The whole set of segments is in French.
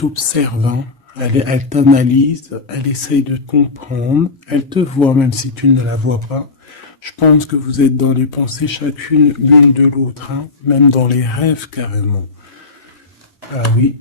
t'observe, hein. Elle t'analyse, elle essaye de te comprendre, elle te voit même si tu ne la vois pas. Je pense que vous êtes dans les pensées chacune l'une de l'autre, hein, même dans les rêves carrément. Ah oui,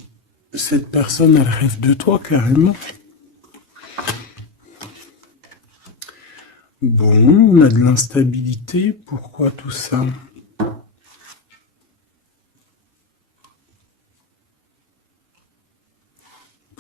cette personne, elle rêve de toi carrément. Bon, on a de l'instabilité, pourquoi tout ça?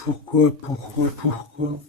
Pourquoi?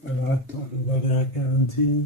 Alors attends, on va les regarder.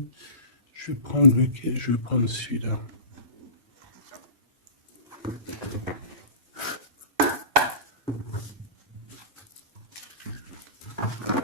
Je vais prendre lequel? Je vais prendre celui-là.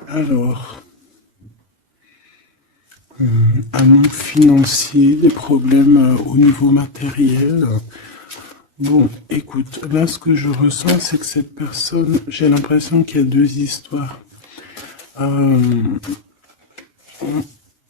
Alors, un manque financier, des problèmes au niveau matériel. Bon, écoute, là ce que je ressens, c'est que cette personne, j'ai l'impression qu'il y a deux histoires.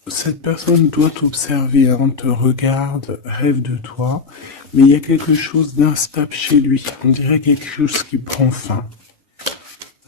Cette personne doit t'observer, hein, te regarde, rêve de toi, mais il y a quelque chose d'instable chez lui. On dirait quelque chose qui prend fin.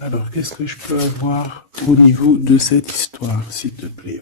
Alors, qu'est-ce que je peux avoir au niveau de cette histoire, s'il te plaît?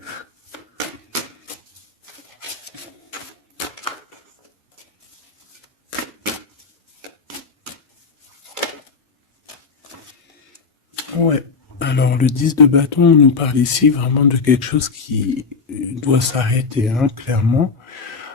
Ouais. Alors, le 10 de bâton, on nous parle ici vraiment de quelque chose qui doit s'arrêter, hein, clairement.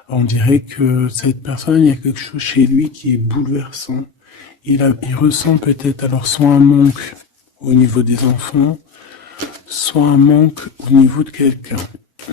On dirait que cette personne, il y a quelque chose chez lui qui est bouleversant. Il ressent peut-être alors soit un manque au niveau des enfants, soit un manque au niveau de quelqu'un.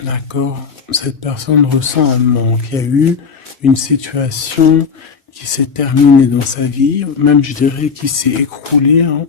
D'accord? Cette personne ressent un manque. Il y a eu une situation qui s'est terminée dans sa vie, même je dirais qui s'est écroulée, hein,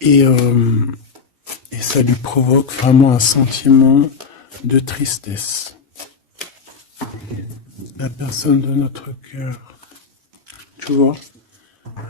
et ça lui provoque vraiment un sentiment de tristesse. La personne de notre cœur, tu vois,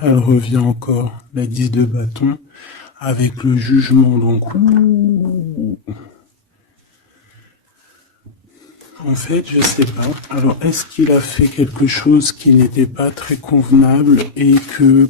elle revient encore, la 10 de bâton, avec le jugement, donc, en fait, je sais pas. Alors, est-ce qu'il a fait quelque chose qui n'était pas très convenable et que,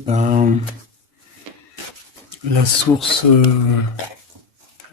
la source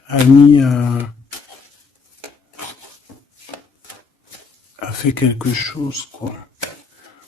a fait quelque chose, quoi,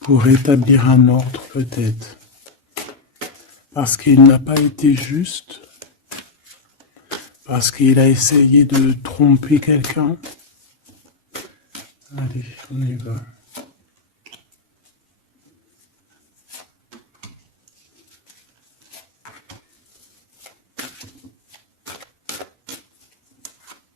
pour rétablir un ordre, peut-être. Parce qu'il n'a pas été juste, parce qu'il a essayé de tromper quelqu'un. Allez, on y va.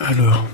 Alors,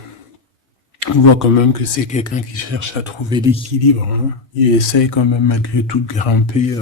on voit quand même que c'est quelqu'un qui cherche à trouver l'équilibre, hein. Il essaye quand même malgré tout de grimper.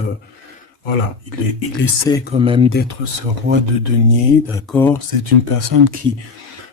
Voilà, il essaie quand même d'être ce roi de denier, d'accord? C'est une personne qui,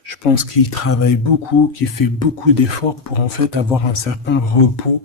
je pense, qui travaille beaucoup, qui fait beaucoup d'efforts pour en fait avoir un certain repos.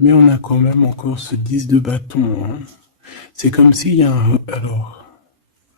Mais on a quand même encore ce 10 de bâton, hein. C'est comme s'il y a alors,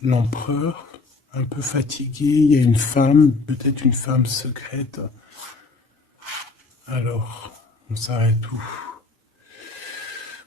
l'empereur, un peu fatigué, il y a une femme, peut-être une femme secrète. Alors, on s'arrête où?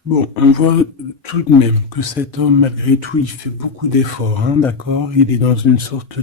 Bon, on voit tout de même que cet homme, malgré tout, il fait beaucoup d'efforts, hein, d'accord? Il est dans une sorte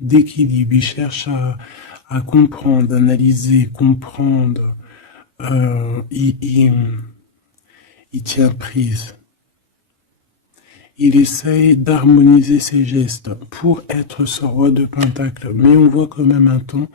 d'équilibre, il cherche à comprendre, analyser, comprendre. Il tient prise. Il essaye d'harmoniser ses gestes pour être ce roi de Pentacle, mais on voit quand même un temps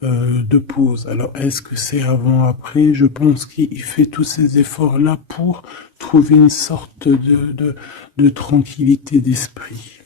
de pause. Alors, est-ce que c'est avant, après? Je pense qu'il fait tous ces efforts-là pour trouver une sorte de tranquillité d'esprit.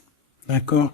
D'accord?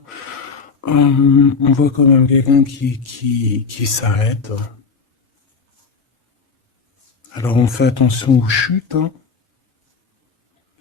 On voit quand même quelqu'un qui s'arrête. Alors, on fait attention aux chutes, hein.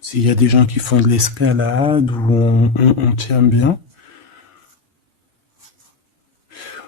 S'il y a des gens qui font de l'escalade où on tient bien,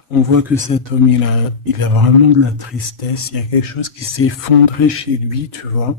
on voit que cet homme, il a vraiment de la tristesse. Il y a quelque chose qui s'est effondré chez lui, tu vois.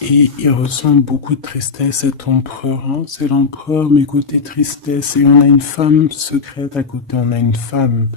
Et il ressent beaucoup de tristesse, cet empereur, hein. C'est l'empereur, mais côté tristesse. Et on a une femme secrète à côté. On a une femme,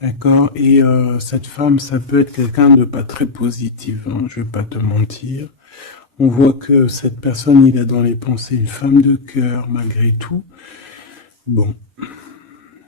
D'accord? Et cette femme, ça peut être quelqu'un de pas très positif, hein, je vais pas te mentir. On voit que cette personne, il a dans les pensées une femme de cœur, malgré tout. Bon,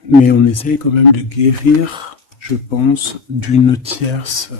mais on essaye quand même de guérir, je pense, d'une tierce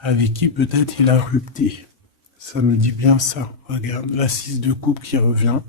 avec qui peut-être il a rupté. Ça me dit bien ça. Regarde, la 6 de coupe qui revient.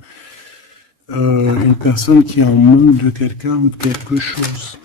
Une personne qui est en manque de quelqu'un ou de quelque chose.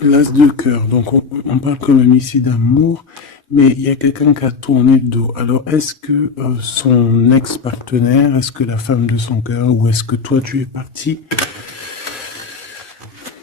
L'as de cœur, donc on parle quand même ici d'amour, mais il y a quelqu'un qui a tourné le dos. Alors est-ce que son ex-partenaire, est-ce que la femme de son cœur, ou est-ce que toi tu es parti?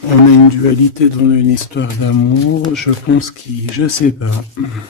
On a une dualité dans une histoire d'amour, je pense qu'il, je sais pas.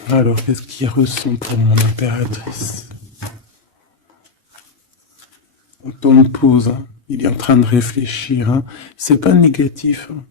Alors qu'est-ce qu'il ressent pour mon impératrice? On tourne pause, hein. Il est en train de réfléchir, hein. C'est pas négatif, hein.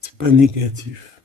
C'est pas négatif.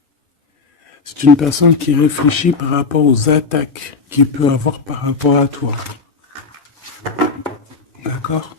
C'est une personne qui réfléchit par rapport aux attaques qu'il peut avoir par rapport à toi. D'accord?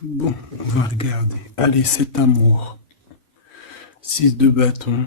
Bon, on va regarder. Allez, cet amour. 6 de bâton.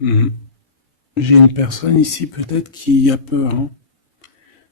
J'ai une personne ici peut-être qui a peur, hein.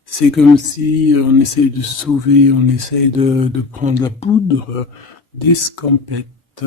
C'est comme si on essaye de sauver, on essaye de prendre la poudre d'escampette.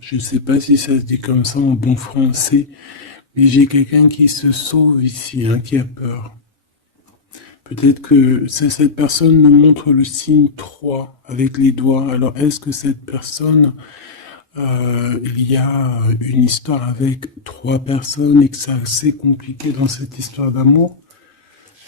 Je ne sais pas si ça se dit comme ça en bon français, mais j'ai quelqu'un qui se sauve ici, hein, qui a peur. Peut-être que cette personne nous montre le signe 3 avec les doigts. Alors est-ce que cette personne, il y a une histoire avec 3 personnes et que c'est assez compliqué dans cette histoire d'amour?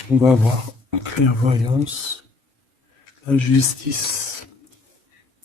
On va voir. Clairvoyance, la justice,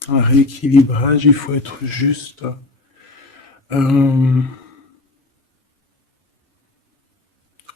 un rééquilibrage, il faut être juste.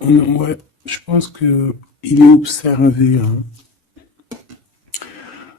Ouais, je pense que il est observé, hein.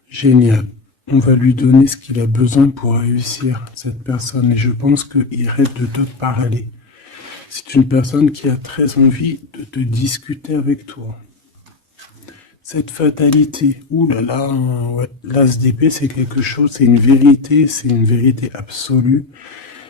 Génial. On va lui donner ce qu'il a besoin pour réussir, cette personne. Et je pense qu'il rêve de te parler. C'est une personne qui a très envie de te discuter avec toi. Cette fatalité, ouh là là, ouais. L'as d'épée, c'est quelque chose, c'est une vérité absolue.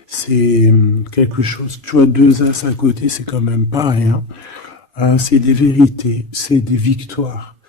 C'est quelque chose, tu vois, 2 as à côté, c'est quand même pas rien. C'est des vérités, c'est des victoires.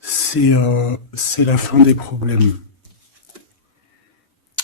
C'est la fin des problèmes.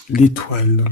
L'étoile.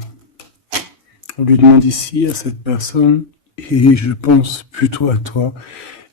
On lui demande ici à cette personne, et je pense plutôt à toi,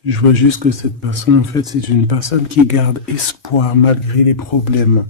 je vois juste que cette personne, en fait, c'est une personne qui garde espoir malgré les problèmes.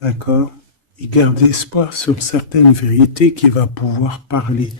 D'accord? Il garde espoir sur certaines vérités qu'il va pouvoir parler.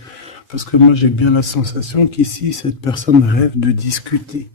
Parce que moi, j'ai bien la sensation qu'ici, cette personne rêve de discuter.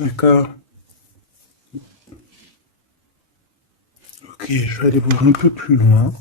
D'accord? Ok, je vais aller voir un peu plus loin.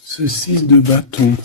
Ce 6 de bâton.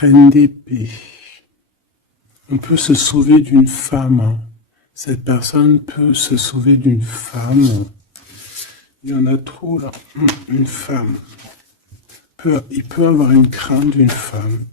Reine d'épée. On peut se sauver d'une femme, hein. Cette personne peut se sauver d'une femme. Il y en a trop là. Une femme. Il peut avoir une crainte d'une femme.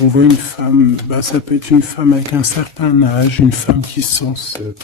On voit une femme, ça peut être une femme avec un certain âge, une femme qui se sent seule.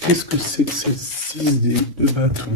Qu'est-ce que c'est que cette 6 de bâton?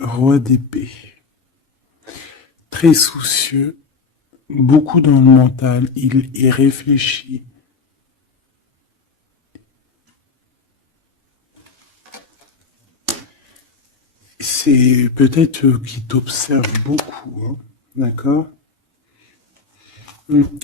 Roi d'épée. Très soucieux, beaucoup dans le mental, il réfléchit. C'est peut-être qu'il t'observe beaucoup, hein, d'accord?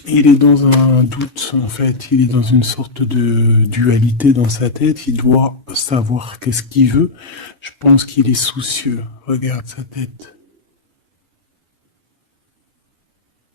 Il est dans un doute, en fait, il est dans une sorte de dualité dans sa tête, il doit savoir qu'est-ce qu'il veut. Je pense qu'il est soucieux, regarde sa tête.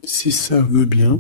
Si ça veut bien,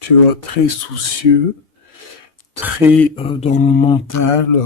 tu vois, très soucieux, très dans le mental,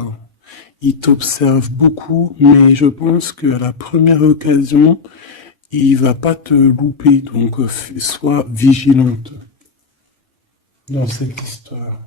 il t'observe beaucoup, mais je pense qu'à la première occasion, il va pas te louper, donc sois vigilante. dans cette histoire.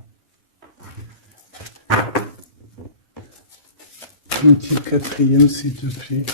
Un petit quatrième, s'il te plaît.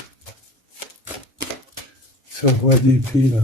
Ce roi d'épée, là.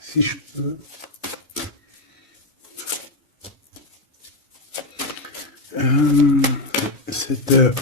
Si je peux. Cette heure.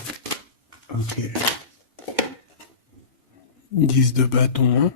Ok. 10 de bâton. Hein.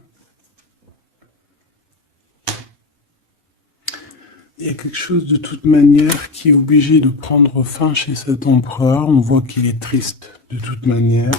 Il y a quelque chose de toute manière qui est obligé de prendre fin chez cet empereur. On voit qu'il est triste de toute manière.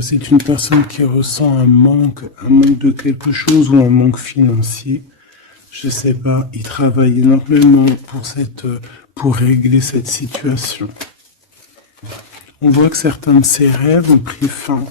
C'est une personne qui ressent un manque de quelque chose ou un manque financier. Je sais pas, il travaille énormément pour régler cette situation. On voit que certains de ses rêves ont pris fin.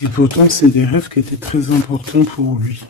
Et pourtant, c'est des rêves qui étaient très importants pour lui.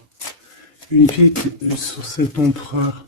Une vie sur cet empereur.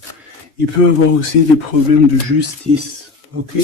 Il peut avoir aussi des problèmes de justice, ok?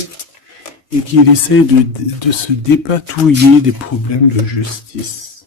Et qu'il essaie de se dépatouiller des problèmes de justice.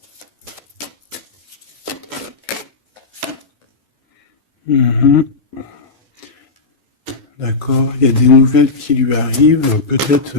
D'accord, il y a des nouvelles qui lui arrivent, peut-être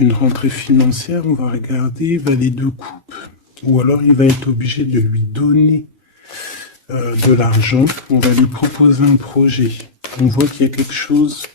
une rentrée financière, on va regarder, valet de coupe, ou alors il va être obligé de lui donner de l'argent, on va lui proposer un projet. On voit qu'il y a quelque chose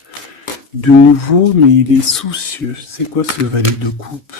de nouveau, mais il est soucieux. C'est quoi ce valet de coupe?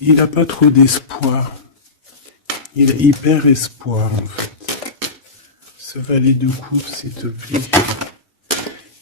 Il n'a pas trop d'espoir. Il a hyper espoir, en fait. Ce valet de coupe, s'il te plaît.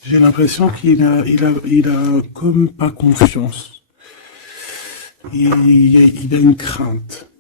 J'ai l'impression qu'il a comme pas confiance. Il a une crainte.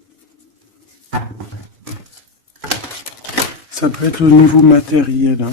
Ça peut être au niveau matériel. Hein.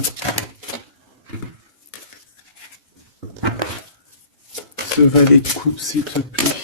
Ce valet de coupe, s'il te plaît.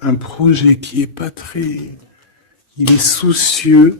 Un projet qui est pas très... Il est soucieux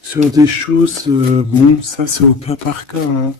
sur des choses... bon, ça c'est au cas par cas. Hein.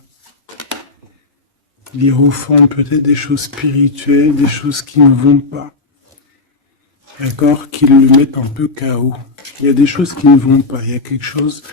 L'hiérophant, peut-être des choses spirituelles, des choses qui ne vont pas. D'accord? Qui le mettent un peu KO. Il y a des choses qui ne vont pas. Il y a quelque chose...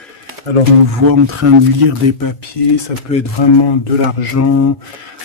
Alors on voit en train de lire des papiers, ça peut être vraiment de l'argent,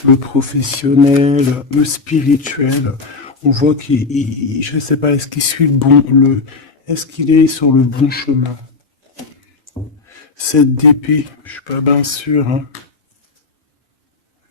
le professionnel, le spirituel. On voit qu'il, je sais pas, est-ce qu'il suit est-ce qu'il est sur le bon chemin? Cette d'épée, je suis pas bien sûr. Hein.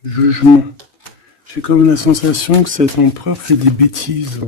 Jugement. J'ai comme la sensation que cet empereur fait des bêtises.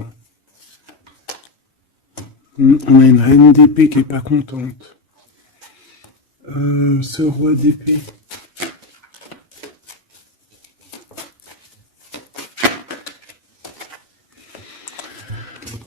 On a une reine d'épée qui est pas contente. Ce roi d'épée.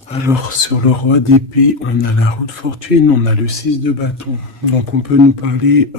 Alors, sur le roi d'épée, on a la roue de fortune, on a le 6 de bâton. Donc, on peut nous parler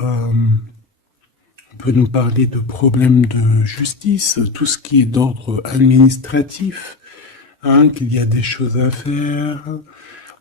de problèmes de justice, tout ce qui est d'ordre administratif, hein, qu'il y a des choses à faire,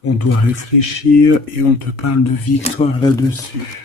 on doit réfléchir et on te parle de victoire là-dessus.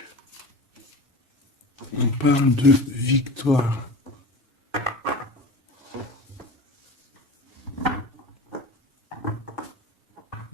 On parle de victoire.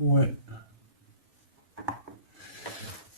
Ouais.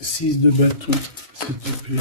6 de bâton, s'il te plaît.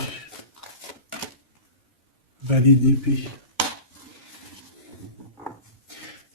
Valet d'épée.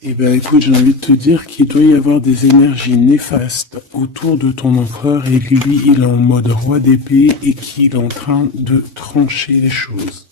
Eh bien, écoute, j'ai envie de te dire qu'il doit y avoir des énergies néfastes autour de ton empereur et lui, il est en mode roi d'épée et qu'il est en train de trancher les choses.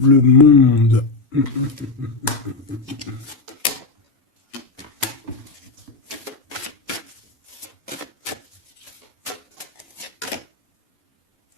Le monde.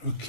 Ok.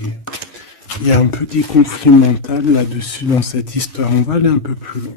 Il y a un petit conflit mental là-dessus dans cette histoire. On va aller un peu plus loin.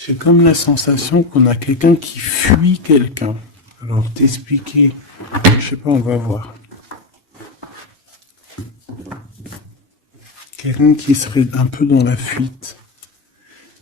J'ai comme la sensation qu'on a quelqu'un qui fuit quelqu'un. Alors, t'expliquer, je sais pas, on va voir. Quelqu'un qui serait un peu dans la fuite.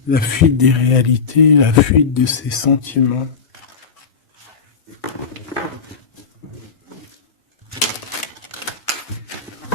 la fuite des réalités, la fuite de ses sentiments.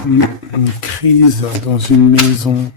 Une crise dans une maison.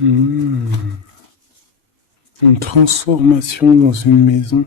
Une transformation dans une maison.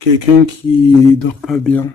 Quelqu'un qui dort pas bien.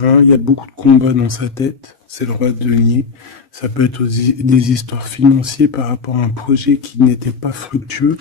Hein, il y a beaucoup de combats dans sa tête. C'est le roi de denier. Ça peut être aussi des histoires financières par rapport à un projet qui n'était pas fructueux.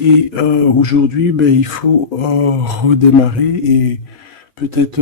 Et aujourd'hui, ben, il faut redémarrer et peut-être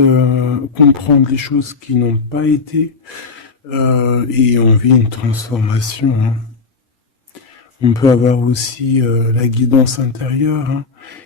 comprendre les choses qui n'ont pas été. Et on vit une transformation. Hein. On peut avoir aussi la guidance intérieure hein,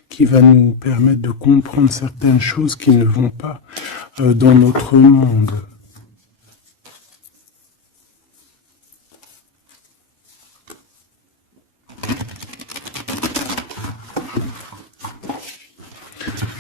qui va nous permettre de comprendre certaines choses qui ne vont pas dans notre monde.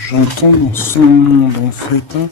J'entends dans son monde en fait. Hein.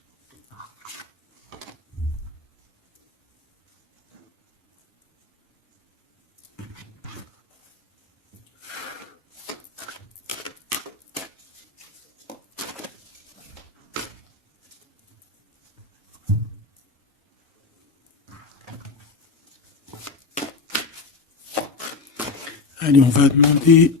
Allez, on va demander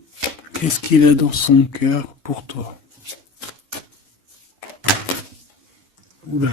qu'est-ce qu'il a dans son cœur pour toi. Oula,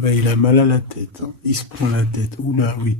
ben, il a mal à la tête. Hein. Il se prend la tête. Oula, oui.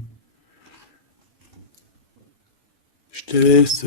Je te laisse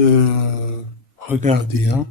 regarder. Hein.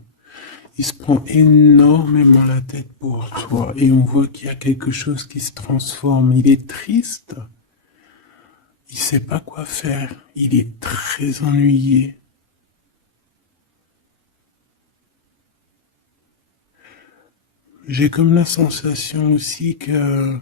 Il se prend énormément la tête pour toi. Et on voit qu'il y a quelque chose qui se transforme. Il est triste. Il sait pas quoi faire. Il est très ennuyé. J'ai comme la sensation aussi que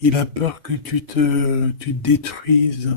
il a peur que tu te détruises.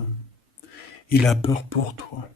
Il a peur pour toi.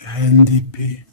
Reine d'épée.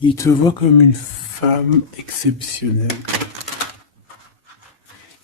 Il te voit comme une femme exceptionnelle.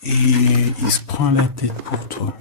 Et il se prend la tête pour toi.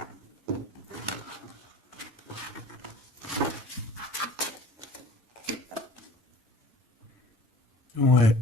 Ouais.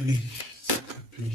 Allez, s'il te plaît.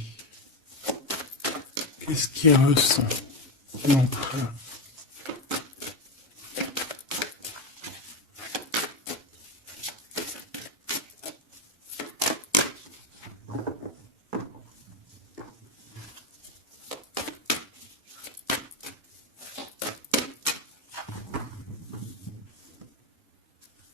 Qu'est-ce qu'il ressent l'empereur?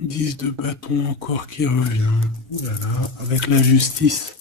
10 de bâton encore qui revient. Ouh là là, avec la justice.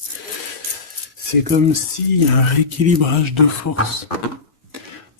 C'est comme s'il y a un rééquilibrage de force.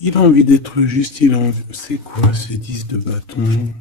Il a envie d'être juste, il a envie... C'est quoi ces 10 de bâton?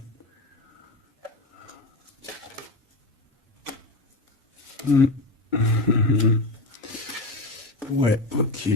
Ouais, ok.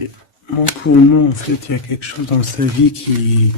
Moi, pour moi, en fait, il y a quelque chose dans sa vie qui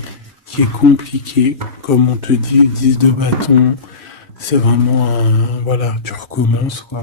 est compliqué. Comme on te dit, 10 de bâton, c'est vraiment un... Voilà, tu recommences, quoi.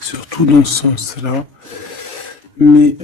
Surtout dans ce sens-là. Mais,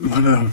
voilà,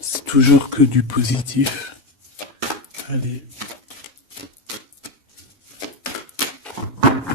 c'est toujours que du positif. Allez.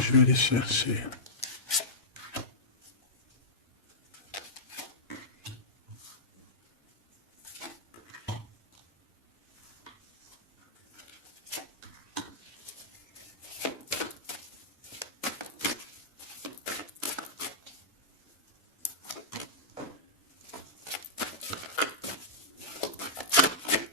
Je vais aller chercher.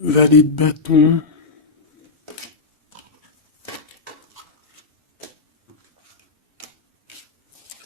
Valet de bâton.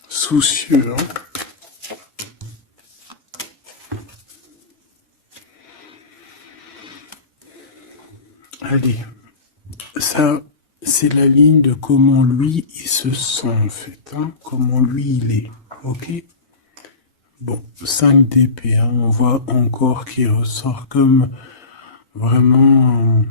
Soucieux, hein. Allez, ça, c'est la ligne de comment lui, il se sent, en fait, hein, comment lui, il est, ok? Bon, 5 d'épée, hein, on voit encore qu'il ressort comme vraiment,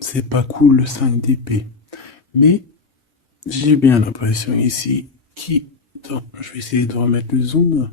c'est pas cool le 5 d'épée. Mais j'ai bien l'impression ici attends, je vais essayer de remettre le zoom,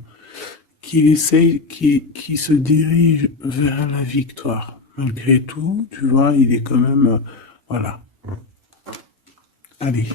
qu'il essaye, qui se dirige vers la victoire. Malgré tout, tu vois, il est quand même, voilà. Allez,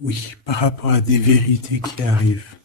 oui, par rapport à des vérités qui arrivent.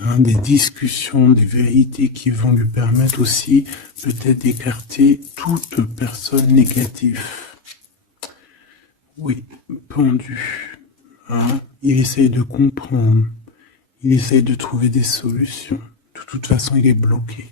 Hein, des discussions, des vérités qui vont lui permettre aussi peut-être d'écarter toute personne négative. Oui, pendu. Hein, il essaye de comprendre. Il essaye de trouver des solutions. De toute façon, il est bloqué.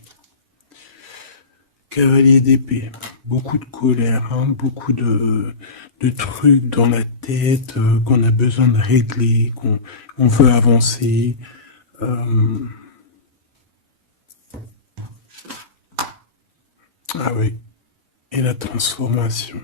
Cavalier d'épée. Beaucoup de colère, hein, beaucoup de trucs dans la tête qu'on a besoin de régler, qu'on veut avancer. Ah oui. Et la transformation.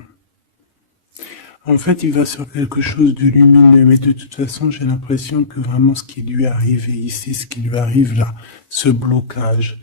En fait, il va sur quelque chose de lumineux, mais de toute façon, j'ai l'impression que vraiment ce qui lui est arrivé ici, ce qui lui arrive là, ce blocage,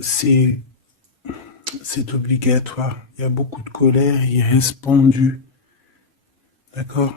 c'est obligatoire. Il y a beaucoup de colère, il reste pendu. D'accord?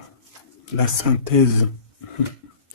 La synthèse,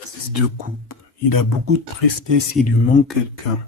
6 de coupe. Il a beaucoup de tristesse, il lui manque quelqu'un.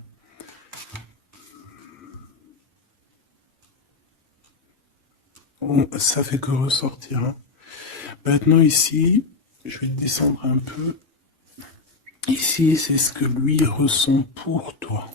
Bon, ça fait que ressortir. Hein. Maintenant ici, je vais descendre un peu. Ici, c'est ce que lui ressent pour toi.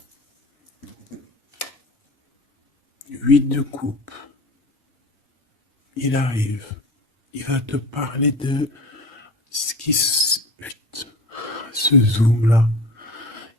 8 de coupe. Il arrive. Il va te parler de ce qui ce zoom là.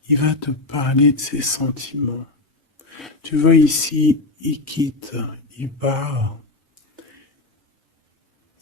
Il va te parler de ses sentiments. Tu vois ici, il quitte, il part.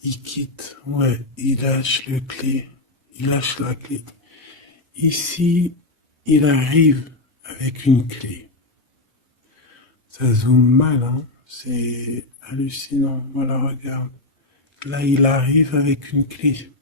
Il quitte, ouais, il lâche le clé, il lâche la clé. Ici, il arrive avec une clé. Ça zoome mal, hein, c'est hallucinant. Voilà, regarde. Là, il arrive avec une clé.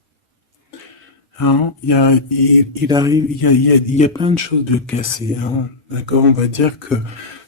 Hein, il arrive, il y a plein de choses de cassées. Hein, d'accord, on va dire que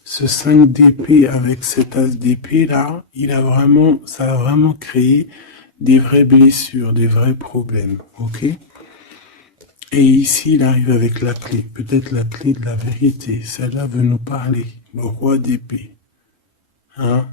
ce 5 d'épée avec cet as d'épée là, ça a vraiment créé des vraies blessures, des vrais problèmes, ok? Et ici, il arrive avec la clé, peut-être la clé de la vérité. Celle-là veut nous parler, le roi d'épée. Hein?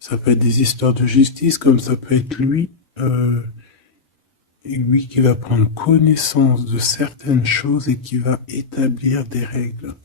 Ça peut être des histoires de justice, comme ça peut être lui qui va prendre connaissance de certaines choses et qui va établir des règles.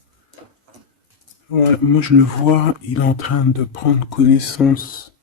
Ouais, moi, je le vois, il est en train de prendre connaissance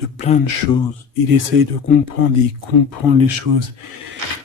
de plein de choses. Il essaye de comprendre et il comprend les choses.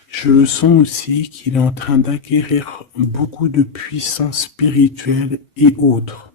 Je le sens aussi qu'il est en train d'acquérir beaucoup de puissance spirituelle et autres.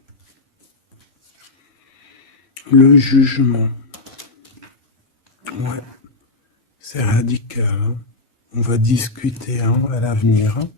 Le jugement. Ouais, c'est radical. Hein. On va discuter hein, à l'avenir. Hein.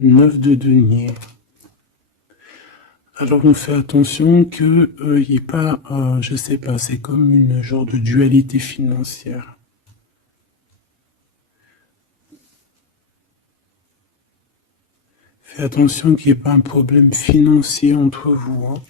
9 de denier. Alors on fait attention que il n'y ait pas, je sais pas, c'est comme une genre de dualité financière. Fais attention qu'il n'y ait pas un problème financier entre vous. Hein.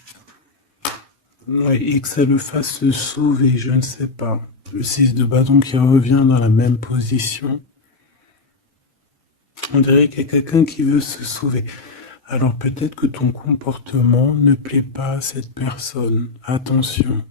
Ouais, et que ça le fasse se sauver, je ne sais pas. Le 6 de bâton qui revient dans la même position. On dirait qu'il y a quelqu'un qui veut se sauver. Alors peut-être que ton comportement ne plaît pas à cette personne. Attention.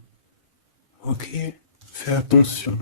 Ok? Fais attention.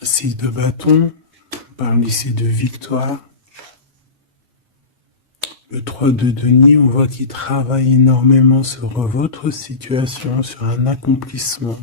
6 de bâton. On parle ici de victoire. Le 3 de denier, on voit qu'il travaille énormément sur votre situation, sur un accomplissement.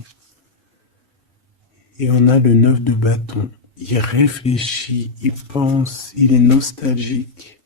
Et on a le 9 de bâton. Il réfléchit, il pense, il est nostalgique.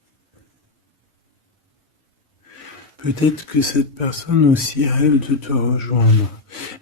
Peut-être que cette personne aussi rêve de te rejoindre.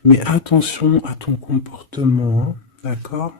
Mais attention à ton comportement, hein, d'accord?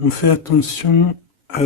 On fait attention à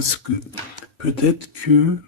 ce que, peut-être que,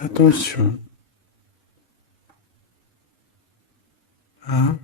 attention, hein?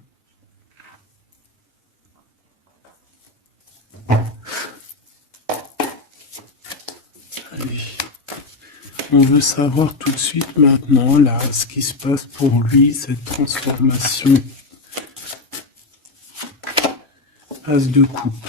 Allez. On veut savoir tout de suite maintenant, là, ce qui se passe pour lui, cette transformation. As de coupe.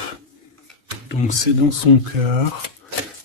Donc c'est dans son cœur,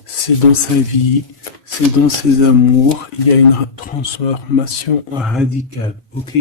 c'est dans sa vie, c'est dans ses amours. Il y a une transformation radicale, ok?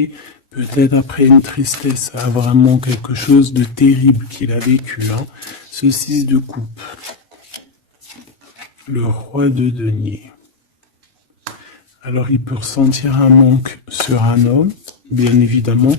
Peut-être après une tristesse, vraiment quelque chose de terrible qu'il a vécu, hein. Ce 6 de coupe. Le roi de denier. Alors il peut ressentir un manque sur un homme, bien évidemment.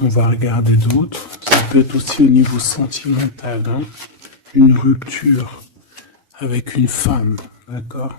On va regarder d'autres. Ça peut être aussi au niveau sentimental, hein, une rupture avec une femme, d'accord?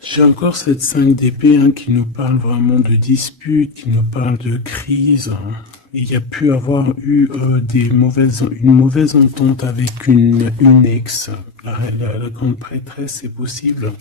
J'ai encore cette 5 d'épée, hein, qui nous parle vraiment de dispute, qui nous parle de crise, hein. Il y a pu avoir eu une mauvaise entente avec une ex. La grande prêtresse, c'est possible.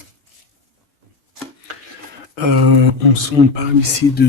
On parle ici de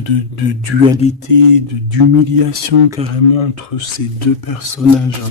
dualité, d'humiliation carrément entre ces deux personnages.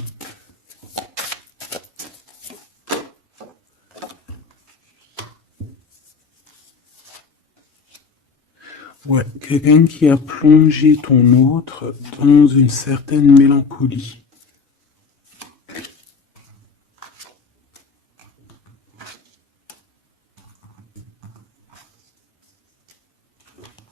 Ouais, quelqu'un qui a plongé ton autre dans une certaine mélancolie.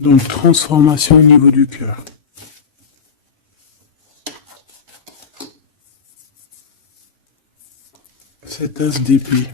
Donc, transformation au niveau du cœur. Cet as d'épée.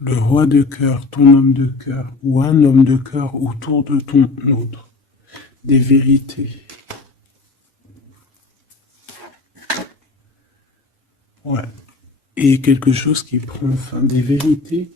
Le roi de cœur, ton homme de cœur, ou un homme de cœur autour de ton autre. Des vérités. Ouais. Et quelque chose qui prend fin. Des vérités.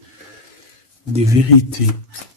Des vérités.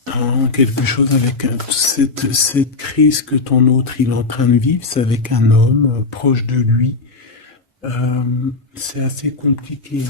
Hein, quelque chose avec cette crise que ton autre il est en train de vivre, c'est avec un homme proche de lui. C'est assez compliqué.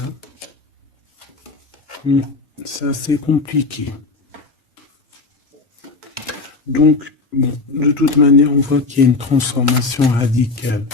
Hein. C'est assez compliqué. Donc, bon, de toute manière, on voit qu'il y a une transformation radicale.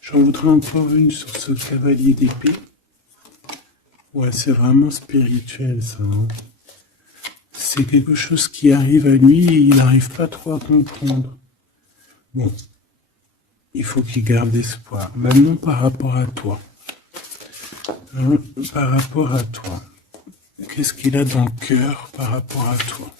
J'en voudrais encore une sur ce cavalier d'épée. Ouais, c'est vraiment spirituel, ça. Hein. C'est quelque chose qui arrive à lui et il n'arrive pas trop à comprendre. Bon, il faut qu'il garde espoir. Maintenant, par rapport à toi. Hein, par rapport à toi. Qu'est-ce qu'il a dans le cœur par rapport à toi?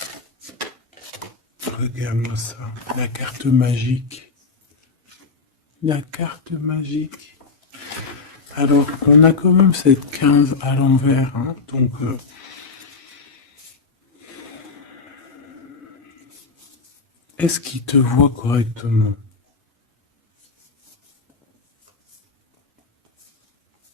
Regarde-moi ça. La carte magique. La carte magique. Alors, on a quand même cette 15 à l'envers. Hein, donc, est-ce qu'il te voit correctement?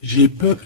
J'ai peur,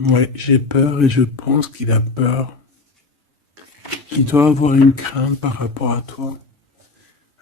ouais, j'ai peur et je pense qu'il a peur. Il doit avoir une crainte par rapport à toi.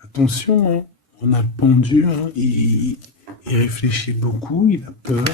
Attention, hein, on a le pendu, hein, il réfléchit beaucoup, il a peur.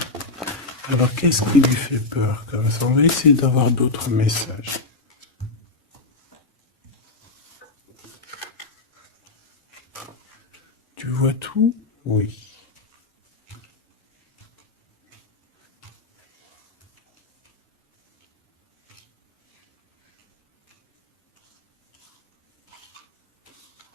Alors qu'est-ce qui lui fait peur comme ça? On va essayer d'avoir d'autres messages. Tu vois tout? Oui.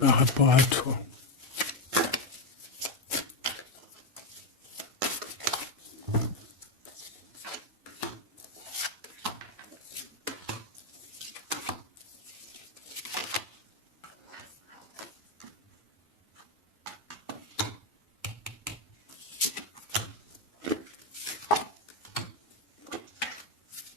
Par rapport à toi.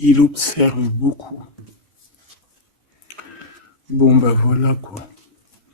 il observe beaucoup. Bon, bah voilà quoi.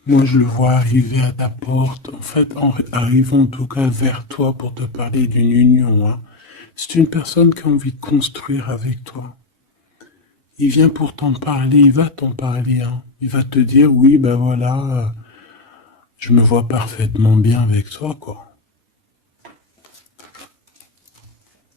Moi, je le vois arriver à ta porte, en fait, arrivant en tout cas vers toi pour te parler d'une union. Hein. C'est une personne qui a envie de construire avec toi. Il vient pour t'en parler, il va t'en parler. Hein. Il va te dire, oui, ben voilà, je me vois parfaitement bien avec toi, quoi.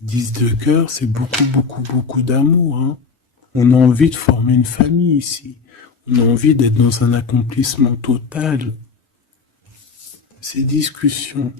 10 de cœur, c'est beaucoup, beaucoup, beaucoup d'amour. Hein. On a envie de former une famille ici. On a envie d'être dans un accomplissement total. Ces discussions.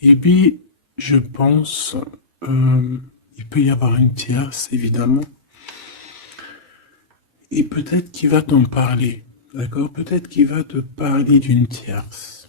Et puis, je pense, il peut y avoir une tierce, évidemment. Et peut-être qu'il va t'en parler. D'accord? Peut-être qu'il va te parler d'une tierce.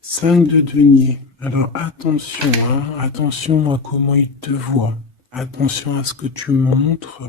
5 de denier. Alors attention, hein, attention à comment il te voit. Attention à ce que tu montres.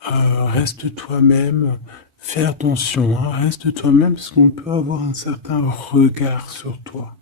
Reste toi-même. Fais attention, hein, reste toi-même parce qu'on peut avoir un certain regard sur toi.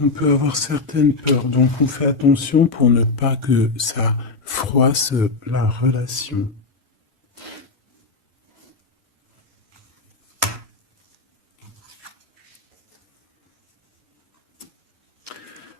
On peut avoir certaines peurs, donc on fait attention pour ne pas que ça froisse la relation.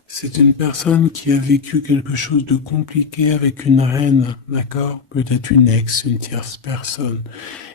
C'est une personne qui a vécu quelque chose de compliqué avec une reine, d'accord? Peut-être une ex, une tierce personne.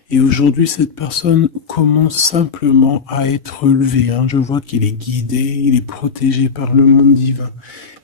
Et aujourd'hui, cette personne commence simplement à être relevée. Hein. Je vois qu'il est guidé, il est protégé par le monde divin.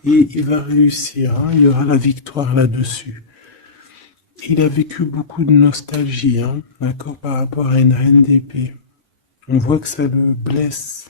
Et il va réussir, hein. Il y aura la victoire là-dessus. Il a vécu beaucoup de nostalgie, hein, d'accord, par rapport à une reine d'épée. On voit que ça le blesse,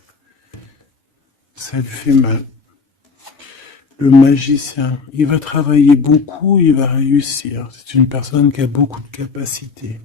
ça lui fait mal. Le magicien, il va travailler beaucoup, il va réussir. C'est une personne qui a beaucoup de capacités.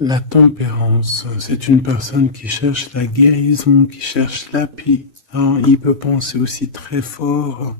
La tempérance, c'est une personne qui cherche la guérison, qui cherche la paix. Hein, il peut penser aussi très fort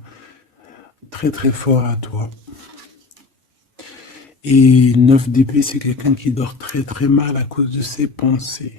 à toi. Et 9 d'épée, c'est quelqu'un qui dort très très mal à cause de ses pensées.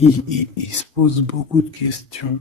Il se pose beaucoup de questions.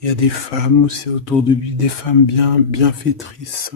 Il y a des femmes aussi autour de lui, des femmes bienfaitrices.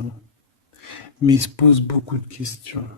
Mais il se pose beaucoup de questions.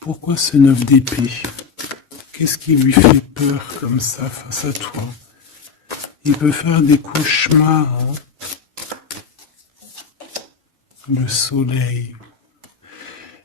Pourquoi ce 9 d'épée? Qu'est-ce qui lui fait peur comme ça face à toi? Il peut faire des cauchemars. Hein. Le soleil.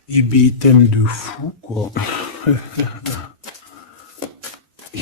Et bien, il t'aime de fou, quoi.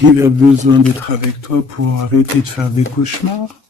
Il a besoin d'être avec toi pour arrêter de faire des cauchemars.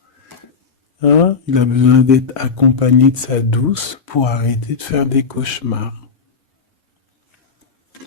Hein? Il a besoin d'être accompagné de sa douce pour arrêter de faire des cauchemars.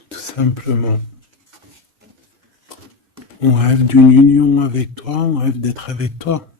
Tout simplement. On rêve d'une union avec toi, on rêve d'être avec toi.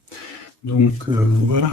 Donc voilà.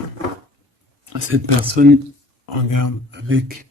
Cette personne, regarde, avec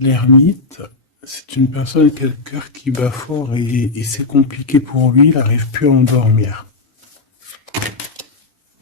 l'ermite, c'est une personne qui a le cœur qui bat fort et c'est compliqué pour lui, il n'arrive plus à endormir.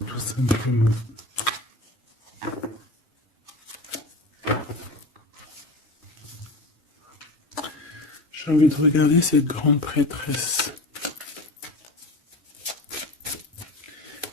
Tout simplement. J'ai envie de regarder cette grande prêtresse.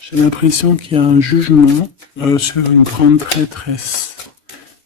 J'ai l'impression qu'il y a un jugement sur une grande prêtresse,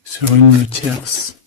sur une tierce.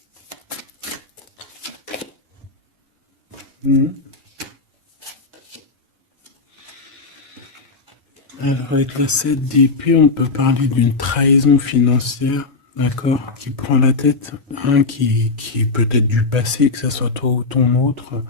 Alors avec la 7 d'épée, on peut parler d'une trahison financière, d'accord, qui prend la tête, hein, qui est peut-être du passé, que ce soit toi ou ton autre.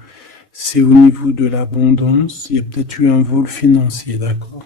C'est au niveau de l'abondance, il y a peut-être eu un vol financier, d'accord.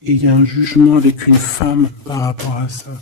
Et il y a un jugement avec une femme par rapport à ça.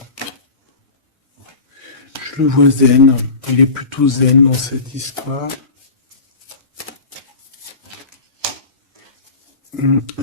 Je le vois zen, il est plutôt zen dans cette histoire.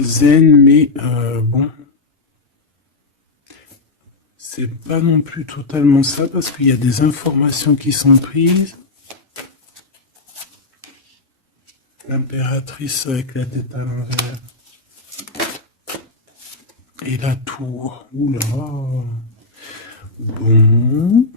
Zen, mais bon, c'est pas non plus totalement ça parce qu'il y a des informations qui sont prises. L'impératrice avec la tête à l'envers. Et la tour, oula. Bon.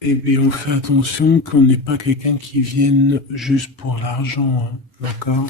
Et puis on fait attention qu'on n'est pas quelqu'un qui vienne juste pour l'argent, hein, d'accord?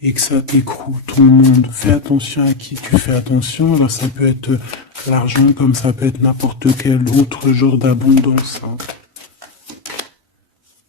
Et que ça t'écroule ton monde. Fais attention à qui tu fais attention. Alors ça peut être l'argent comme ça peut être n'importe quel autre genre d'abondance, hein.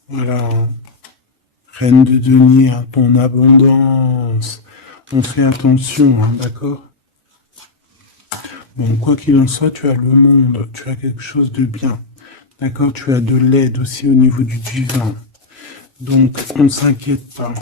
Voilà, hein. Reine de denier, hein, ton abondance. On fait attention, hein, d'accord? Bon, quoi qu'il en soit, tu as le monde, tu as quelque chose de bien. D'accord, tu as de l'aide aussi au niveau du divin. Donc, on ne s'inquiète pas.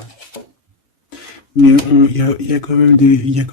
Mais il y a quand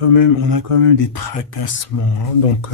même on a quand même des tracassements, hein. Donc,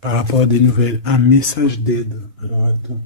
par rapport à des nouvelles, un message d'aide. Alors, attends.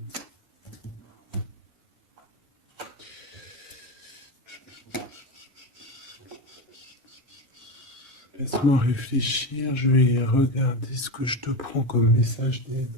Laisse-moi réfléchir, je vais regarder ce que je te prends comme message d'aide.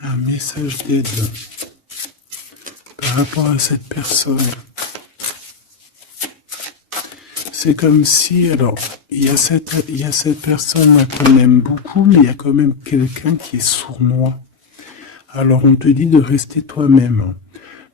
Un message d'aide par rapport à cette personne. C'est comme si, alors, il y a cette personne-là qu'on aime beaucoup, mais il y a quand même quelqu'un qui est sournois. Alors, on te dit de rester toi-même.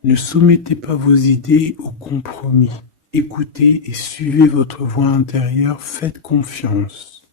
Ne soumettez pas vos idées au compromis. Écoutez et suivez votre voix intérieure, faites confiance.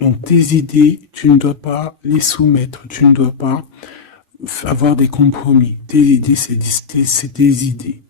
Donc, tes idées, tu ne dois pas les soumettre, tu ne dois pas avoir des compromis. Tes idées, c'est tes idées.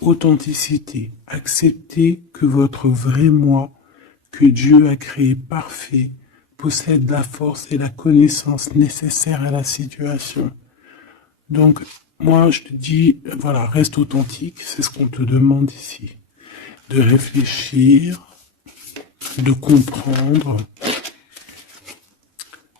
Authenticité. Acceptez que votre vrai moi, que Dieu a créé parfait, possède la force et la connaissance nécessaires à la situation. Donc, moi, je te dis, voilà, reste authentique, c'est ce qu'on te demande ici. De réfléchir, de comprendre.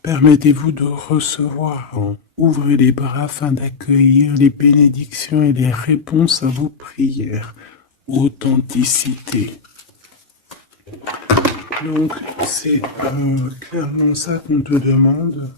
Permettez-vous de recevoir. Ouvrez les bras afin d'accueillir les bénédictions et les réponses à vos prières. Authenticité. Donc, c'est clairement ça qu'on te demande.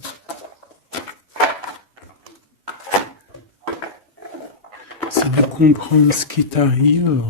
C'est de comprendre ce qui t'arrive.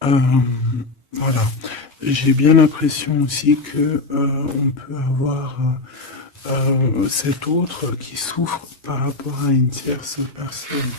Voilà. J'ai bien l'impression aussi que on peut avoir cet autre qui souffre par rapport à une tierce personne.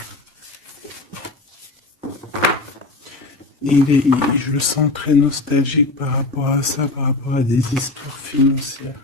Je le sens très nostalgique par rapport à ça, par rapport à des histoires financières.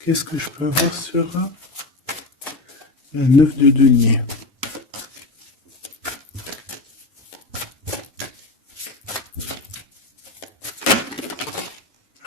Qu'est-ce que je peux avoir sur la 9 de denier?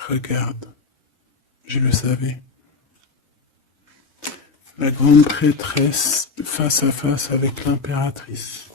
Regarde, je le savais. La grande prêtresse face à face avec l'impératrice.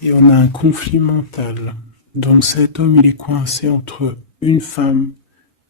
Et on a un conflit mental. Donc cet homme, il est coincé entre une femme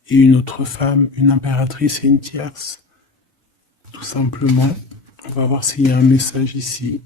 et une autre femme, une impératrice et une tierce. Tout simplement. On va voir s'il y a un message ici.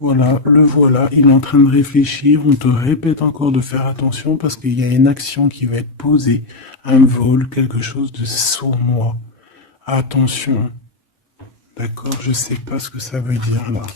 Voilà, le voilà, il est en train de réfléchir. On te répète encore de faire attention parce qu'il y a une action qui va être posée. Un vol, quelque chose de sournois. Attention. D'accord, je sais pas ce que ça veut dire là.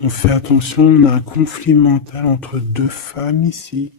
On fait attention, on a un conflit mental entre deux femmes ici.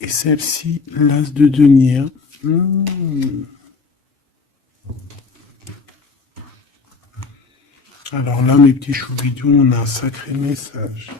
Et celle-ci, l'as de denier. Alors là, mes petits choubidous, on a un sacré message.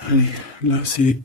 Allez, là, c'est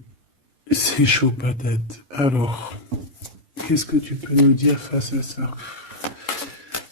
chaud patate. Alors, qu'est-ce que tu peux nous dire face à ça?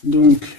Donc,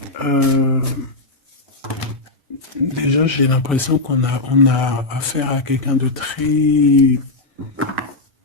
déjà, j'ai l'impression qu'on a affaire à quelqu'un de très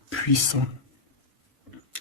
puissant.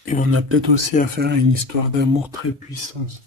Et on a peut-être aussi affaire à une histoire d'amour très puissante.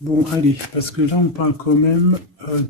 Bon, allez, parce que là, on parle quand même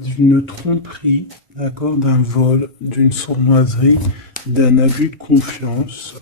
d'une tromperie, d'accord, d'un vol, d'une sournoiserie, d'un abus de confiance.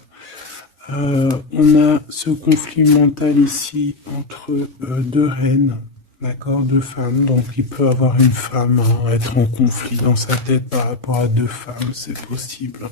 On a ce conflit mental ici entre deux reines, d'accord, deux femmes. Donc, il peut avoir une femme être en conflit dans sa tête par rapport à deux femmes, c'est possible.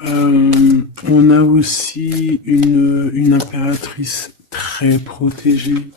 On a aussi une impératrice très protégée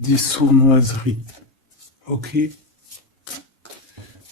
des sournoiseries. Ok?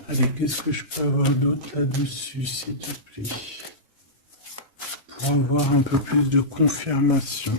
Allez, qu'est-ce que je peux avoir d'autre là-dessus, s'il te plaît? Pour avoir un peu plus de confirmation.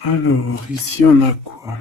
Alors, ici, on a quoi?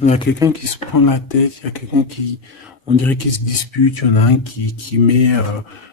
Il y a quelqu'un qui se prend la tête, il y a quelqu'un qui, on dirait qu'il se dispute, il y en a un qui met,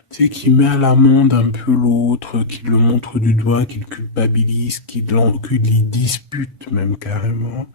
tu sais, qui met à l'amende un peu l'autre, qui le montre du doigt, qui le culpabilise, qui les dispute même carrément.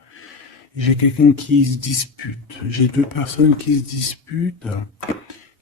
J'ai quelqu'un qui se dispute. J'ai deux personnes qui se disputent,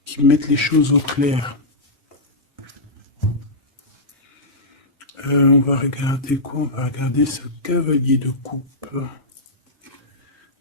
qui mettent les choses au clair. On va regarder quoi? On va regarder ce cavalier de coupe.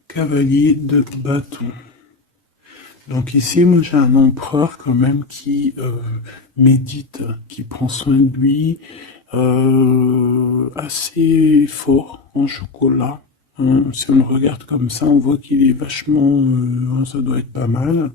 Cavalier de bâton. Donc ici, moi j'ai un empereur quand même qui médite, qui prend soin de lui, assez fort en chocolat. Hein. Si on le regarde comme ça, on voit qu'il est vachement... ça doit être pas mal.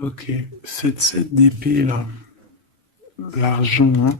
Ok, cette 7 d'épée là, l'argent, hein.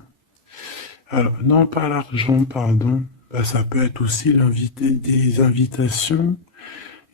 Alors, non pas l'argent, pardon, bah, ça peut être aussi des invitations,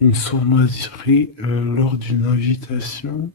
une sournoiserie lors d'une invitation.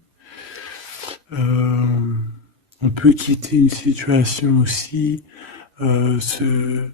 On peut quitter une situation aussi, faire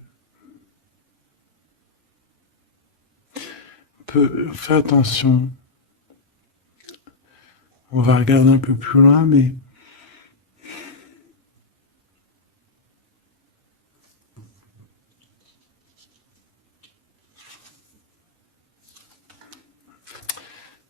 attention. On va regarder un peu plus loin, mais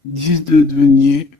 10 de denier.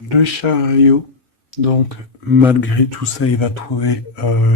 Le chariot. Donc, malgré tout ça, il va trouver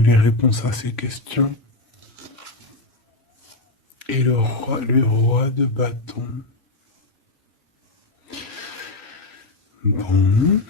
les réponses à ses questions. Et le roi de bâton. Bon.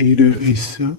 Et ça,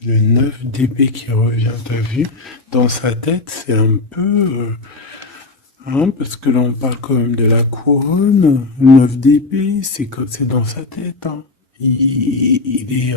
le 9 d'épée qui revient, t'as vu? Dans sa tête, c'est un peu... hein, parce que là, on parle quand même de la couronne. Le 9 d'épée, c'est dans sa tête. Hein. Il est...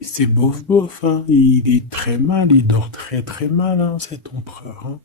c'est bof, hein. Il est très mal, il dort très mal, hein, cet empereur. Hein.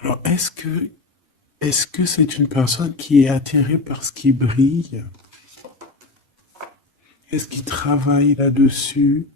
Alors, est-ce que c'est une personne qui est attirée par ce qui brille? Est-ce qu'il travaille là-dessus?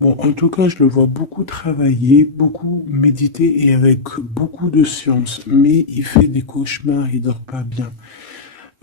Bon, en tout cas, je le vois beaucoup travailler, beaucoup méditer et avec beaucoup de science. Mais il fait des cauchemars, il dort pas bien.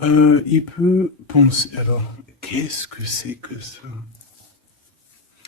Il peut penser... Alors, qu'est-ce que c'est que ça?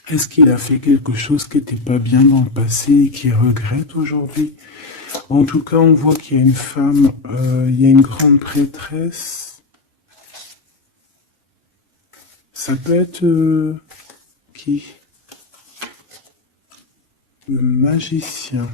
Est-ce qu'il a fait quelque chose qui n'était pas bien dans le passé et qu'il regrette aujourd'hui? En tout cas, on voit qu'il y a une femme, il y a une grande prêtresse. Ça peut être qui? Le magicien.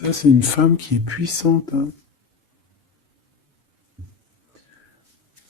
Ça, c'est une femme qui est puissante. Hein.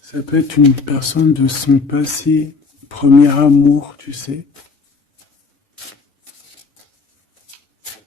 Ça peut être une personne de son passé, premier amour, tu sais.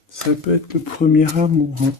Ça peut être le premier amour. Hein.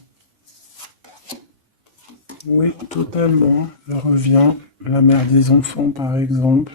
Oui, totalement. Elle revient. La mère des enfants, par exemple.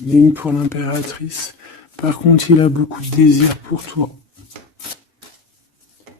Ligne pour l'impératrice. Par contre, il a beaucoup de désir pour toi.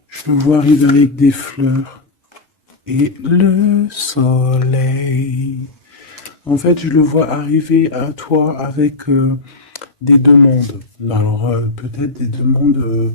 Je le vois arriver avec des fleurs et le soleil. En fait, je le vois arriver à toi avec des demandes. Alors, peut-être des demandes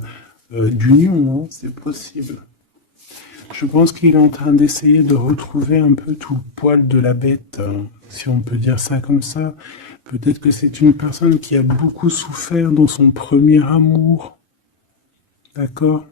d'union, hein, c'est possible. Je pense qu'il est en train d'essayer de retrouver un peu tout le poil de la bête, hein, si on peut dire ça comme ça. Peut-être que c'est une personne qui a beaucoup souffert dans son premier amour. D'accord?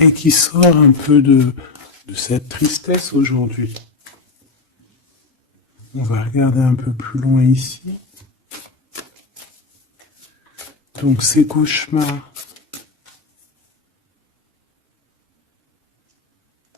Et qui sort un peu de cette tristesse aujourd'hui. On va regarder un peu plus loin ici. Donc ces cauchemars,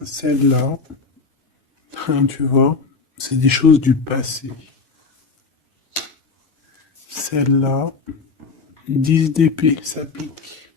celle-là, hein, tu vois, c'est des choses du passé. Celle-là, 10 d'épée, ça pique.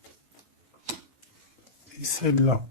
Et celle-là,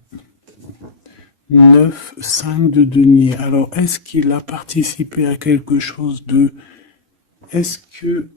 9, 5 de denier. Alors, est-ce qu'il a participé à quelque chose de... Est-ce que...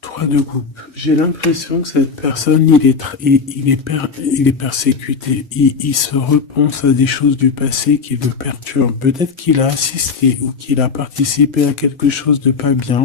3 de coupe. J'ai l'impression que cette personne, il est persécuté. Il se repense à des choses du passé qui le perturbent. Peut-être qu'il a assisté ou qu'il a participé à quelque chose de pas bien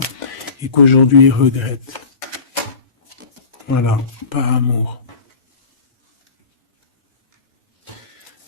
et qu'aujourd'hui il regrette. Voilà, par amour.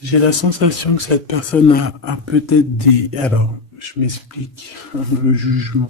J'ai la sensation que cette personne a peut-être des... Alors, je m'explique, le jugement.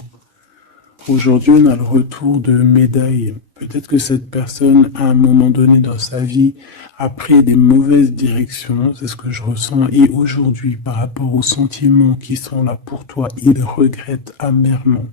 Aujourd'hui, on a le retour de médaille. Peut-être que cette personne, à un moment donné dans sa vie, a pris des mauvaises directions, c'est ce que je ressens. Et aujourd'hui, par rapport aux sentiments qui sont là pour toi, il regrette amèrement.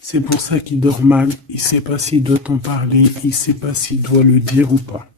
C'est pour ça qu'il dort mal. Il ne sait pas s'il doit t'en parler. Il ne sait pas s'il doit le dire ou pas.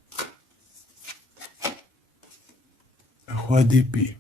Roi d'épée.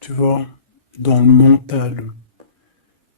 Tu vois, dans le mental,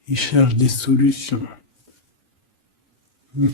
il cherche des solutions.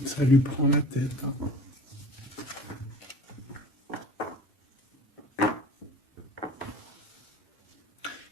Ça lui prend la tête.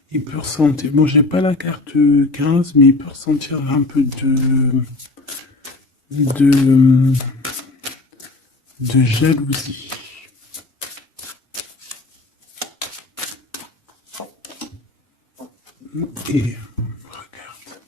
Il peut ressentir, bon, j'ai pas la carte 15, mais il peut ressentir un peu de jalousie. Et regarde.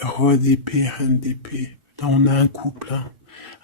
Roi d'épée, reine d'épée. Là, on a un couple, hein.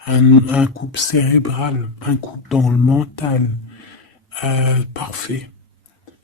Un couple cérébral, un couple dans le mental. Parfait.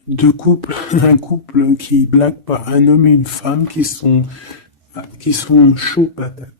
Deux couples, un couple qui blague pas, un homme et une femme qui sont chauds patates.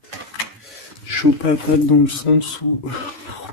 Chauds patates dans le sens où... Oh,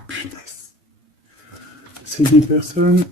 punaise. C'est des personnes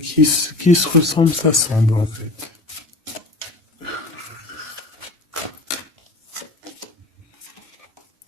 qui se ressemblent, s'assemblent en fait.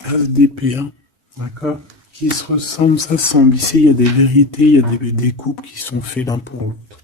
As d'épée, hein, d'accord? Qui se ressemblent, s'assemblent. Ici, il y a des vérités, il y a des couples qui sont faits l'un pour l'autre.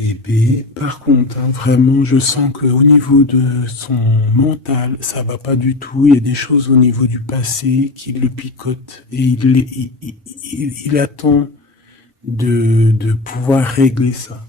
Et B, par contre, hein, vraiment, je sens qu'au niveau de son mental, ça va pas du tout. Il y a des choses au niveau du passé qui le picotent et il attend de pouvoir régler ça.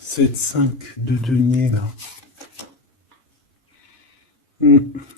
7-5 de denier, là.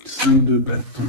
5 de bâton.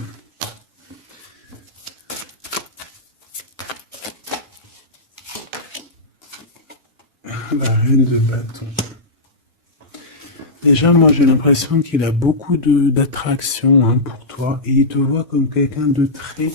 La reine de bâton. Déjà, moi, j'ai l'impression qu'il a beaucoup d'attraction, hein, pour toi, et il te voit comme quelqu'un de très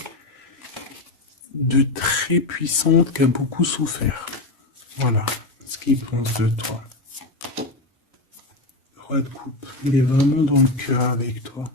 puissant, qui a beaucoup souffert. Voilà ce qu'il pense de toi. Roi de coupe. Il est vraiment dans le cœur avec toi.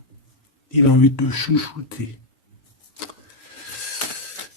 Il a envie de te chouchouter.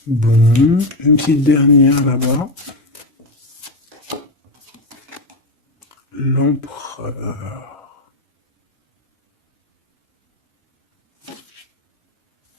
Bon, une petite dernière là-bas. L'empereur.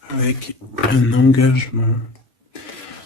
Avec un engagement.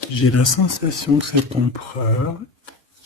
J'ai la sensation que cet empereur,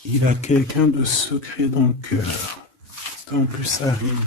il a quelqu'un de secret dans le cœur. En plus, ça rime.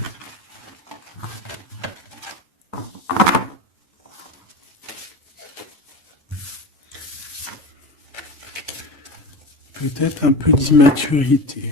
peut-être un peu d'immaturité.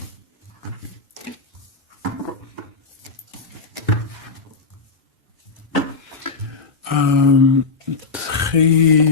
Très...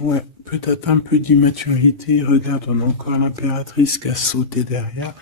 ouais, peut-être un peu d'immaturité. Regarde, on a encore l'impératrice qui a sauté derrière.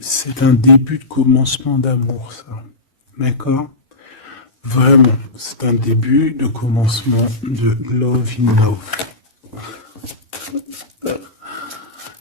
C'est un début de commencement d'amour, ça. D'accord? Vraiment, c'est un début de commencement de love in love.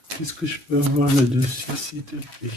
Qu'est-ce que je peux avoir là-dessus, s'il te plaît?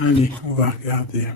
Allez, on va regarder.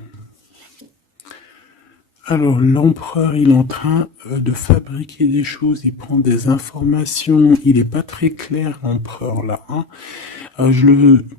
Alors, l'empereur, il est en train de fabriquer des choses, il prend des informations, il n'est pas très clair, l'empereur, là. Hein.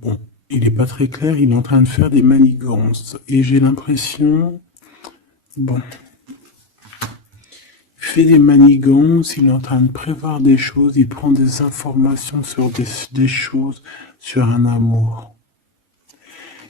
Bon, il n'est pas très clair, il est en train de faire des manigances. Et j'ai l'impression... Bon. Il fait des manigances, il est en train de prévoir des choses, il prend des informations sur des choses, sur un amour.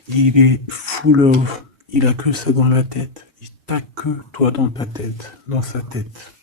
Il est full of, il a que ça dans la tête. Il t'a que toi dans ta tête, dans sa tête.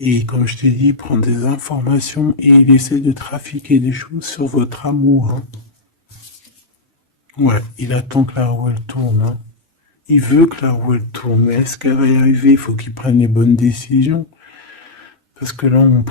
Et comme je t'ai dit, il prend des informations et il essaie de trafiquer des choses sur votre amour. Hein. Ouais, il attend que la roue elle tourne. Hein. Il veut que la roue elle tourne, mais est-ce qu'elle va y arriver? Il faut qu'il prenne les bonnes décisions. Parce que là, on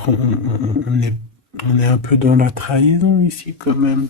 est un peu dans la trahison ici quand même.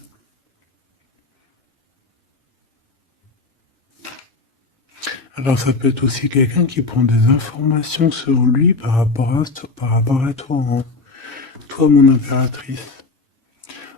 Alors ça peut être aussi quelqu'un qui prend des informations sur lui par rapport à toi, hein. Toi, mon impératrice.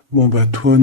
Bon bah toi,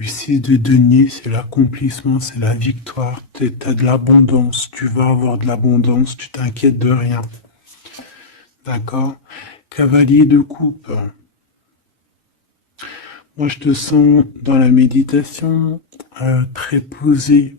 ici de denier, c'est l'accomplissement, c'est la victoire. T'as de l'abondance, tu vas avoir de l'abondance, tu t'inquiètes de rien. D'accord? Cavalier de coupe. Moi, je te sens dans la méditation, très posé,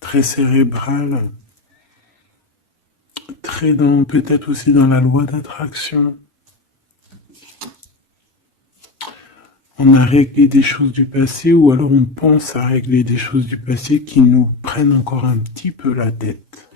très cérébral, très dans, peut-être aussi dans la loi d'attraction. On a réglé des choses du passé ou alors on pense à régler des choses du passé qui nous prennent encore un petit peu la tête.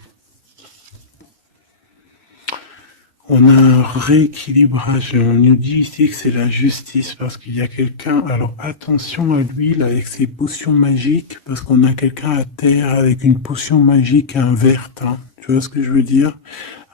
On a un rééquilibrage et on nous dit ici que c'est la justice parce qu'il y a quelqu'un, alors attention à lui là avec ses potions magiques parce qu'on a quelqu'un à terre avec une potion magique verte, hein. Tu vois ce que je veux dire?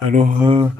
Alors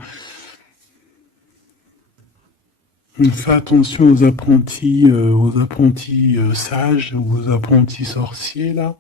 fais attention aux apprentis sages, aux apprentis sorciers là,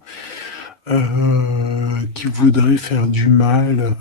qui voudraient faire du mal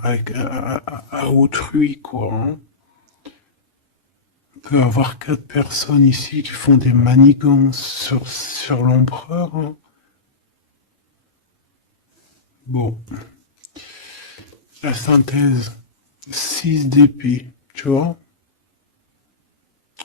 à autrui, quoi. Hein. On peut avoir 4 personnes ici qui font des manigances sur l'empereur. Hein. Bon, la synthèse, 6 d'épée, tu vois.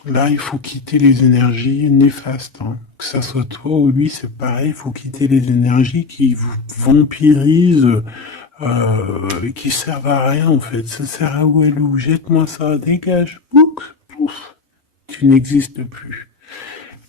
Là, il faut quitter les énergies néfastes. Hein. Que ça soit toi ou lui, c'est pareil. Il faut quitter les énergies qui vous vampirisent, qui servent à rien en fait. Ça sert à où elle ou jette-moi ça, dégage. Pouf, pouf. Tu n'existes plus.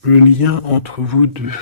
Le lien entre vous deux.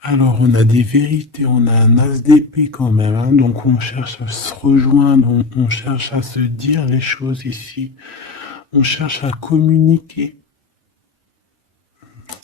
Alors, on a des vérités, on a un as d'épée quand même. Hein. Donc, on cherche à se rejoindre, on cherche à se dire les choses ici. On cherche à communiquer.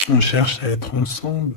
On cherche à être ensemble.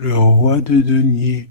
Le roi de denier.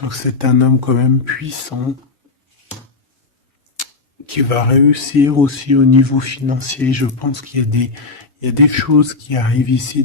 Donc c'est un homme quand même puissant qui va réussir aussi au niveau financier. Je pense qu'il y a il y a des choses qui arrivent ici,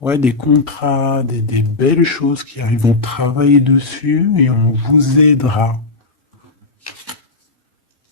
ouais, des contrats, des belles choses qui arrivent. On travaille dessus et on vous aidera.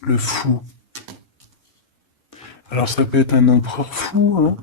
Le fou. Alors ça peut être un empereur fou, hein.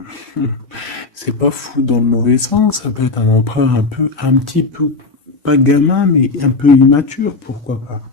C'est pas fou dans le mauvais sens, ça peut être un empereur un petit peu, pas gamin, mais un peu immature, pourquoi pas.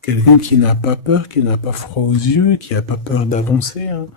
Quelqu'un qui n'a pas peur, qui n'a pas froid aux yeux, qui n'a pas peur d'avancer, hein.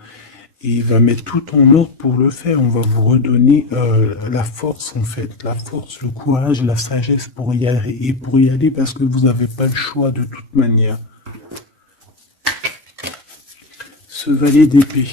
Et il va mettre tout en ordre pour le faire. On va vous redonner la force, en fait. La force, le courage, la sagesse pour y aller. Et pour y aller parce que vous n'avez pas le choix de toute manière. Ce valet d'épée.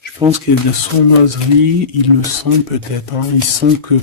Je pense qu'il y a de la sournoiserie. Ils le sentent peut-être. Hein. Ils sentent que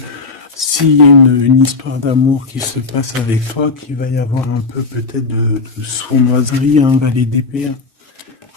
s'il y a une histoire d'amour qui se passe avec toi, qu'il va y avoir un peu peut-être de sournoiserie, un valet d'épée. Hein.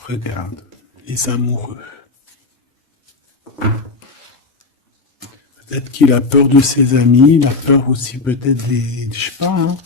Regarde, les amoureux. Peut-être qu'il a peur de ses amis, il a peur aussi peut-être je sais pas, hein.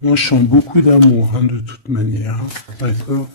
Moi, je sens beaucoup d'amour, hein, de toute manière, hein. D'accord?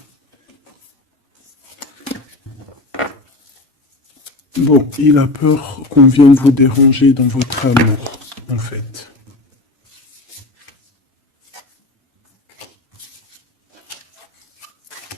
Bon, il a peur qu'on vienne vous déranger dans votre amour, en fait.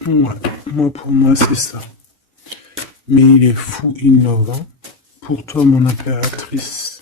Ouais, moi, pour moi, c'est ça. Mais il est fou, innovant. Pour toi, mon impératrice,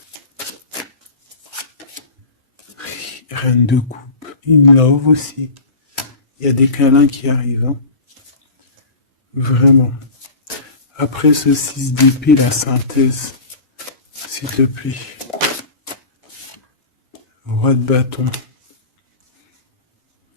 reine de coupe, in love aussi. Il y a des câlins qui arrivent, hein. Vraiment. Après ce 6 d'épée, la synthèse, s'il te plaît. Roi de bâton.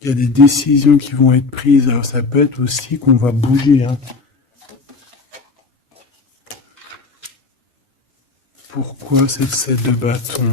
Il y a des décisions qui vont être prises. Alors ça peut être aussi qu'on va bouger, hein. Pourquoi cette 7 de bâton?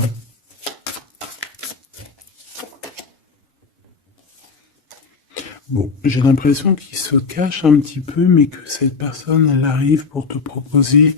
Bon, j'ai l'impression qu'il se cache un petit peu, mais que cette personne, elle arrive pour te proposer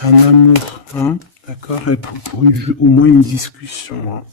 un amour, hein, d'accord? Et pour au moins une discussion, hein.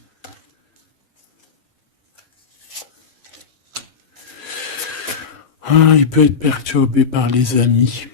Ah, il peut être perturbé par les amis,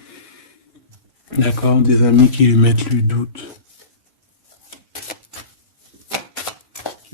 d'accord? Des amis qui lui mettent le doute.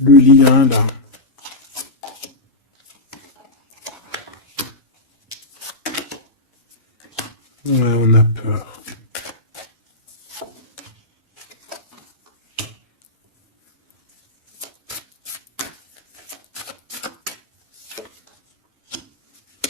Le lien, là. Ouais, on a peur.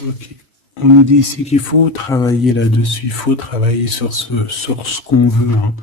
Ok. On nous dit ici qu'il faut travailler là-dessus, il faut travailler sur ce qu'on veut, hein.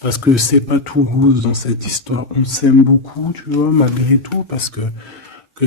Parce que c'est pas tout rose dans cette histoire. On s'aime beaucoup, tu vois, malgré tout, parce que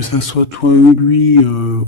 ça soit toi ou lui,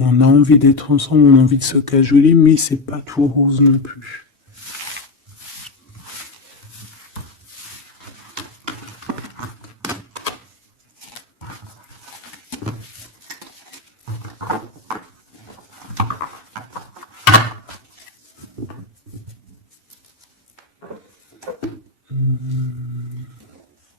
on a envie d'être ensemble, on a envie de se cajoler, mais c'est pas tout rose non plus.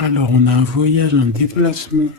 Alors, on a un voyage, un déplacement.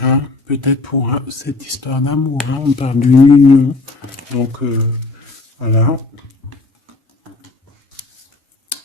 Hein, peut-être pour cette histoire d'amour, hein, on parle d'une union. Donc, voilà.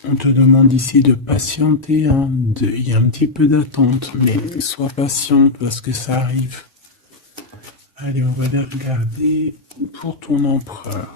On te demande ici de patienter, hein, il y a un petit peu d'attente, mais sois patiente parce que ça arrive. Allez, on va aller regarder pour ton empereur.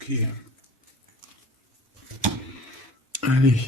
Ok. Allez.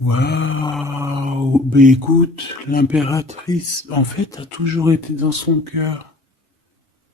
Waouh! Ben écoute, l'impératrice, en fait, a toujours été dans son cœur.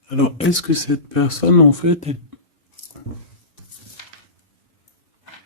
Alors, est-ce que cette personne, en fait, est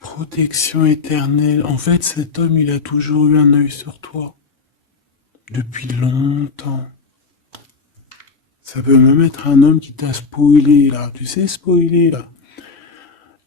protection éternelle? En fait, cet homme, il a toujours eu un œil sur toi. Depuis longtemps. Ça peut même être un homme qui t'a spoilé, là. Tu sais, spoiler, là.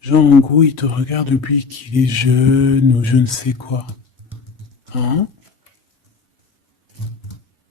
Genre, en gros, il te regarde depuis qu'il est jeune ou je ne sais quoi. Hein?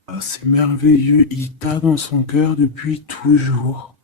Ah, c'est merveilleux. Il t'a dans son cœur depuis toujours.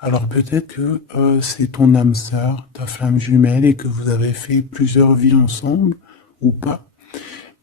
Alors peut-être que c'est ton âme sœur, ta flamme jumelle, et que vous avez fait plusieurs vies ensemble, ou pas.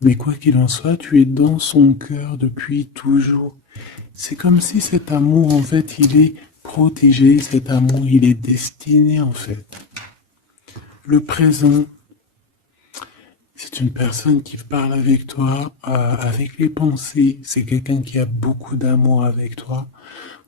Mais quoi qu'il en soit, tu es dans son cœur depuis toujours. C'est comme si cet amour, en fait, il est protégé, cet amour, il est destiné, en fait. Le présent, c'est une personne qui parle avec toi, avec les pensées. C'est quelqu'un qui a beaucoup d'amour avec toi,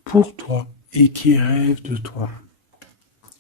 pour toi, et qui rêve de toi.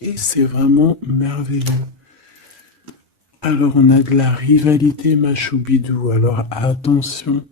Et c'est vraiment merveilleux. Alors on a de la rivalité Machoubidou. Alors attention.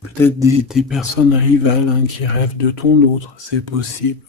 Peut-être des personnes rivales hein, qui rêvent de ton autre, c'est possible.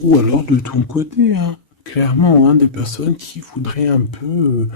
Ou alors de ton côté, hein. Clairement, hein, des personnes qui voudraient un peu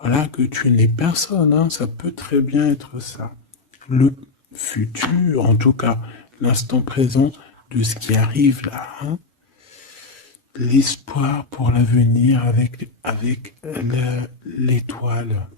voilà, que tu n'es personne. Hein. Ça peut très bien être ça. Le futur, en tout cas l'instant présent de ce qui arrive là. Hein. L'espoir pour l'avenir avec l'étoile.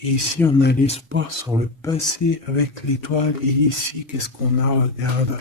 Et ici, on a l'espoir sur le passé avec l'étoile. Et ici, qu'est-ce qu'on a? Regarde.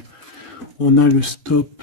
On a le stop,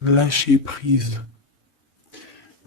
lâcher prise.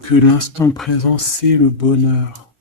Que l'instant présent, c'est le bonheur.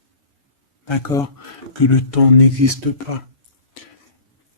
D'accord? Que le temps n'existe pas.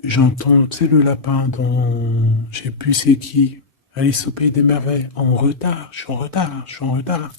J'entends, tu sais, le lapin dans, je sais plus c'est qui, Alice au pays des merveilles. En retard, je suis en retard, je suis en retard.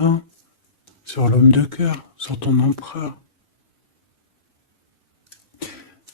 Hein? Sur l'homme de cœur, sur ton empereur.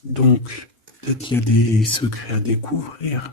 Donc, peut-être qu'il y a des secrets à découvrir.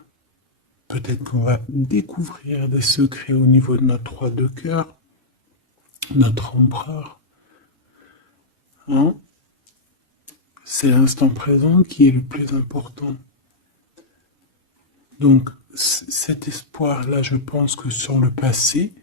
Peut-être qu'on va découvrir des secrets au niveau de notre roi de cœur, notre empereur. Hein? C'est l'instant présent qui est le plus important. Donc, cet espoir-là, je pense que sur le passé,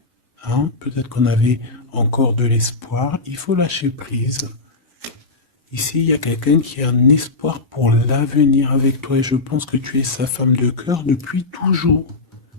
hein, peut-être qu'on avait encore de l'espoir, il faut lâcher prise. Ici, il y a quelqu'un qui a un espoir pour l'avenir avec toi et je pense que tu es sa femme de cœur depuis toujours.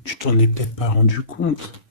Tu t'en es peut-être pas rendu compte.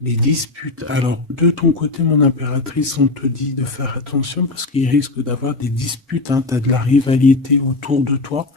Les disputes. Alors, de ton côté, mon impératrice, on te dit de faire attention parce qu'il risque d'avoir des disputes. Hein. Tu as de la rivalité autour de toi.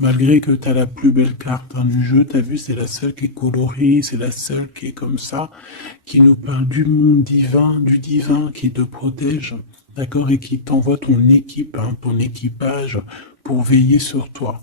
Malgré que tu as la plus belle carte hein, du jeu, tu as vu, c'est la seule qui est colorée, c'est la seule qui est comme ça, qui nous parle du monde divin, du divin qui te protège, d'accord, et qui t'envoie ton équipe, hein, ton équipage pour veiller sur toi,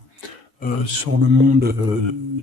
sur le monde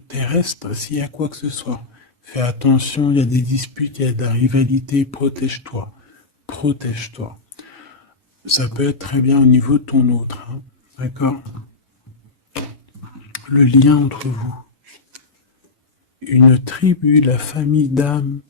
terrestre, s'il y a quoi que ce soit. Fais attention, il y a des disputes, il y a de la rivalité, protège-toi, protège-toi. Ça peut être très bien au niveau de ton autre, hein, d'accord? Le lien entre vous. Une tribu, la famille d'âme,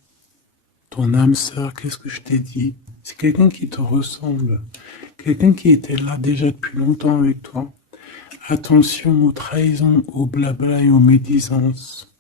ton âme sœur, qu'est-ce que je t'ai dit? C'est quelqu'un qui te ressemble, quelqu'un qui était là déjà depuis longtemps avec toi. Attention aux trahisons, aux blabla et aux médisances.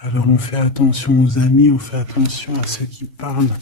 Alors on fait attention aux amis, on fait attention à ceux qui parlent,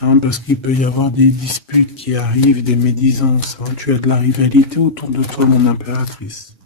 hein, parce qu'il peut y avoir des disputes qui arrivent, des médisances. Hein. Tu as de la rivalité autour de toi, mon impératrice.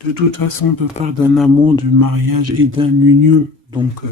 De toute façon, on peut parler d'un amour, du mariage et d'un union. Donc,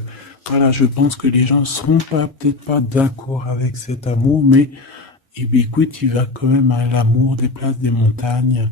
voilà, je pense que les gens ne seront peut-être pas d'accord avec cet amour, mais eh bien, écoute, il va quand même à l'amour des places des montagnes.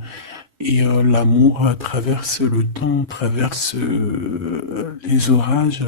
Et l'amour traverse le temps, traverse les orages.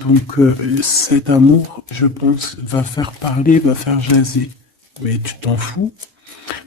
Donc, cet amour, je pense, va faire parler, va faire jaser. Mais tu t'en fous?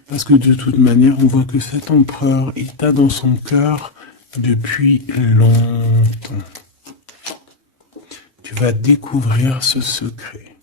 Parce que de toute manière, on voit que cet empereur est dans son cœur depuis longtemps. Tu vas découvrir ce secret.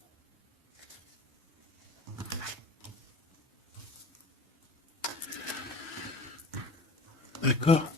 D'accord?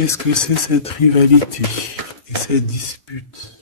Qu'est-ce que c'est cette rivalité et cette dispute?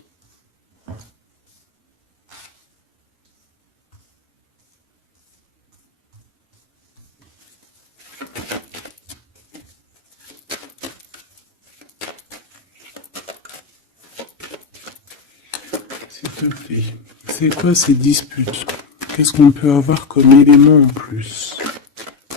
S'il te plaît, c'est quoi ces disputes? Qu'est-ce qu'on peut avoir comme élément en plus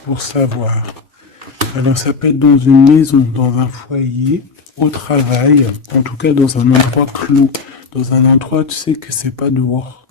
pour savoir? Alors ça peut être dans une maison, dans un foyer, au travail, en tout cas dans un endroit clos, dans un endroit tu sais que c'est pas dehors.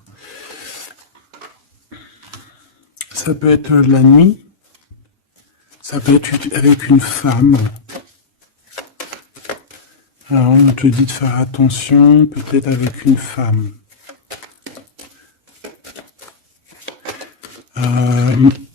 Ça peut être la nuit, ça peut être avec une femme. Alors on te dit de faire attention, peut-être avec une femme.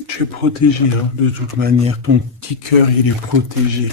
Tu es protégé, hein, de toute manière. Ton petit cœur, il est protégé.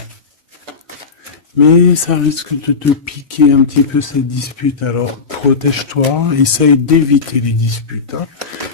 Mais ça risque de te piquer un petit peu cette dispute. Alors protège-toi, essaye d'éviter les disputes. Hein.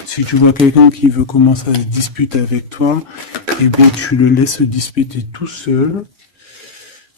Si tu vois quelqu'un qui veut commencer à se disputer avec toi, eh bien tu le laisses se disputer tout seul.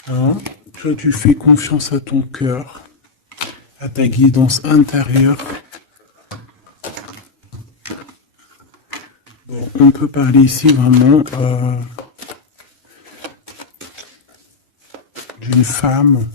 Hein. Toi, tu fais confiance à ton cœur, à ta guidance intérieure. Bon, on peut parler ici vraiment d'une femme.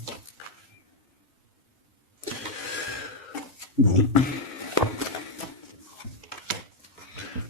Bon.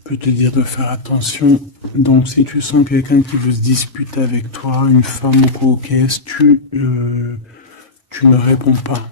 Peut te dire de faire attention. Donc, si tu sens quelqu'un qui veut se disputer avec toi, une femme ou quoi, tu ne réponds pas.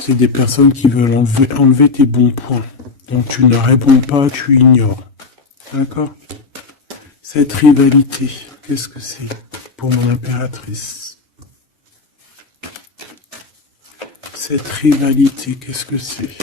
C'est des personnes qui veulent enlever tes bons points. Donc, tu ne réponds pas, tu ignores. D'accord? Cette rivalité, qu'est-ce que c'est pour mon impératrice? Cette rivalité, qu'est-ce que c'est?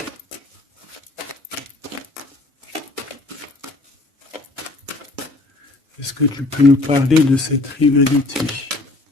Est-ce que tu peux nous parler de cette rivalité?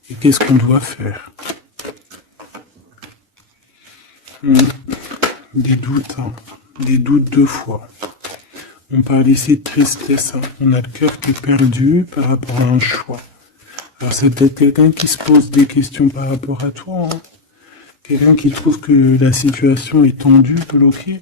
Et qu'est-ce qu'on doit faire? Des doutes, hein. Des doutes deux fois. On parle ici de tristesse, hein. On a le cœur qui est perdu par rapport à un choix. Alors c'est peut-être quelqu'un qui se pose des questions par rapport à toi, hein. Quelqu'un qui trouve que la situation est tendue, bloquée.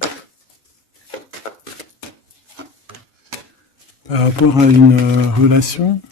Par rapport à une relation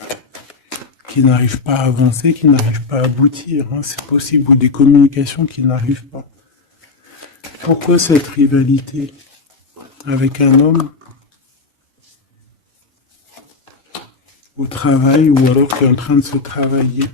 qui n'arrive pas à avancer, qui n'arrive pas à aboutir, hein. C'est possible, ou des communications qui n'arrivent pas. Pourquoi cette rivalité avec un homme au travail ou alors qui est en train de se travailler?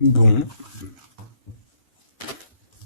Bon.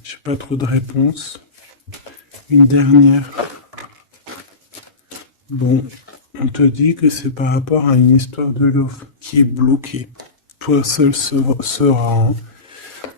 J'ai pas trop de réponses. Une dernière. Bon, on te dit que c'est par rapport à une histoire de love qui est bloquée. Toi seul sera. Hein.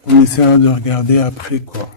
On essaiera de regarder après quoi.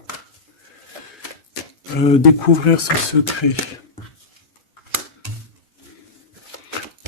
Découvrir ce secret.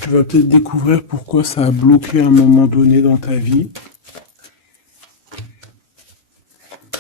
Tu vas peut-être découvrir pourquoi ça a bloqué à un moment donné dans ta vie.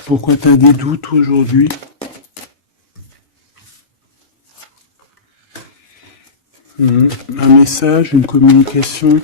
Pourquoi tu as des doutes aujourd'hui. Un message, une communication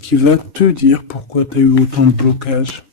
qui va te dire pourquoi tu as eu autant de blocages,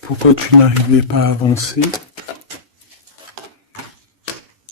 pourquoi tu n'arrivais pas à avancer.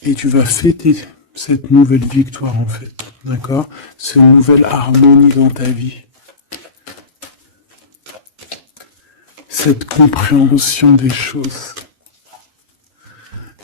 Et tu vas fêter cette nouvelle victoire en fait, d'accord? Cette nouvelle harmonie dans ta vie. Cette compréhension des choses.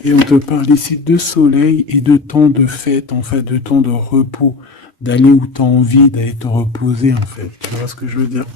Et on te parle ici de soleil et de temps de fête, en fait, de temps de repos, d'aller où tu as envie, d'aller te reposer, en fait. Tu vois ce que je veux dire?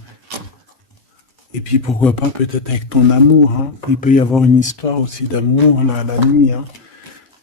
Et puis pourquoi pas peut-être avec ton amour, hein. Il peut y avoir une histoire aussi d'amour là, la nuit, hein.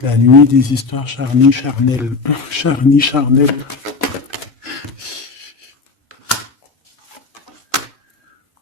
La nuit des histoires charnies, charnelles. Charnies, charnelles.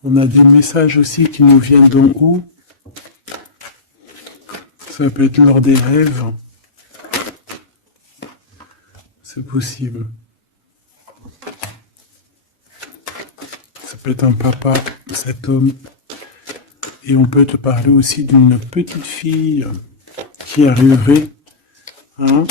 On a des messages aussi qui nous viennent d'en haut. Ça peut être lors des rêves. C'est possible. Ça peut être un papa, cet homme. Et on peut te parler aussi d'une petite fille qui arriverait. Hein.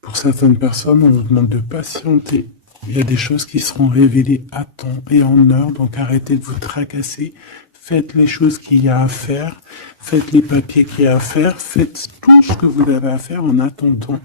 Pour certaines personnes, on vous demande de patienter. Il y a des choses qui seront révélées à temps et en heure, donc arrêtez de vous tracasser. Faites les choses qu'il y a à faire, faites les papiers qu'il y a à faire, faites tout ce que vous avez à faire en attendant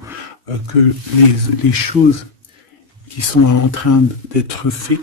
que les choses qui sont en train d'être faites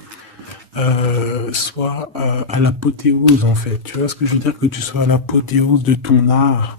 soient à l'apothéose en fait. Tu vois ce que je veux dire? Que tu sois à l'apothéose de ton art,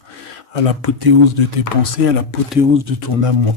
à l'apothéose de tes pensées, à l'apothéose de ton amour.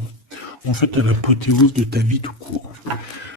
En fait, à l'apothéose de ta vie tout court.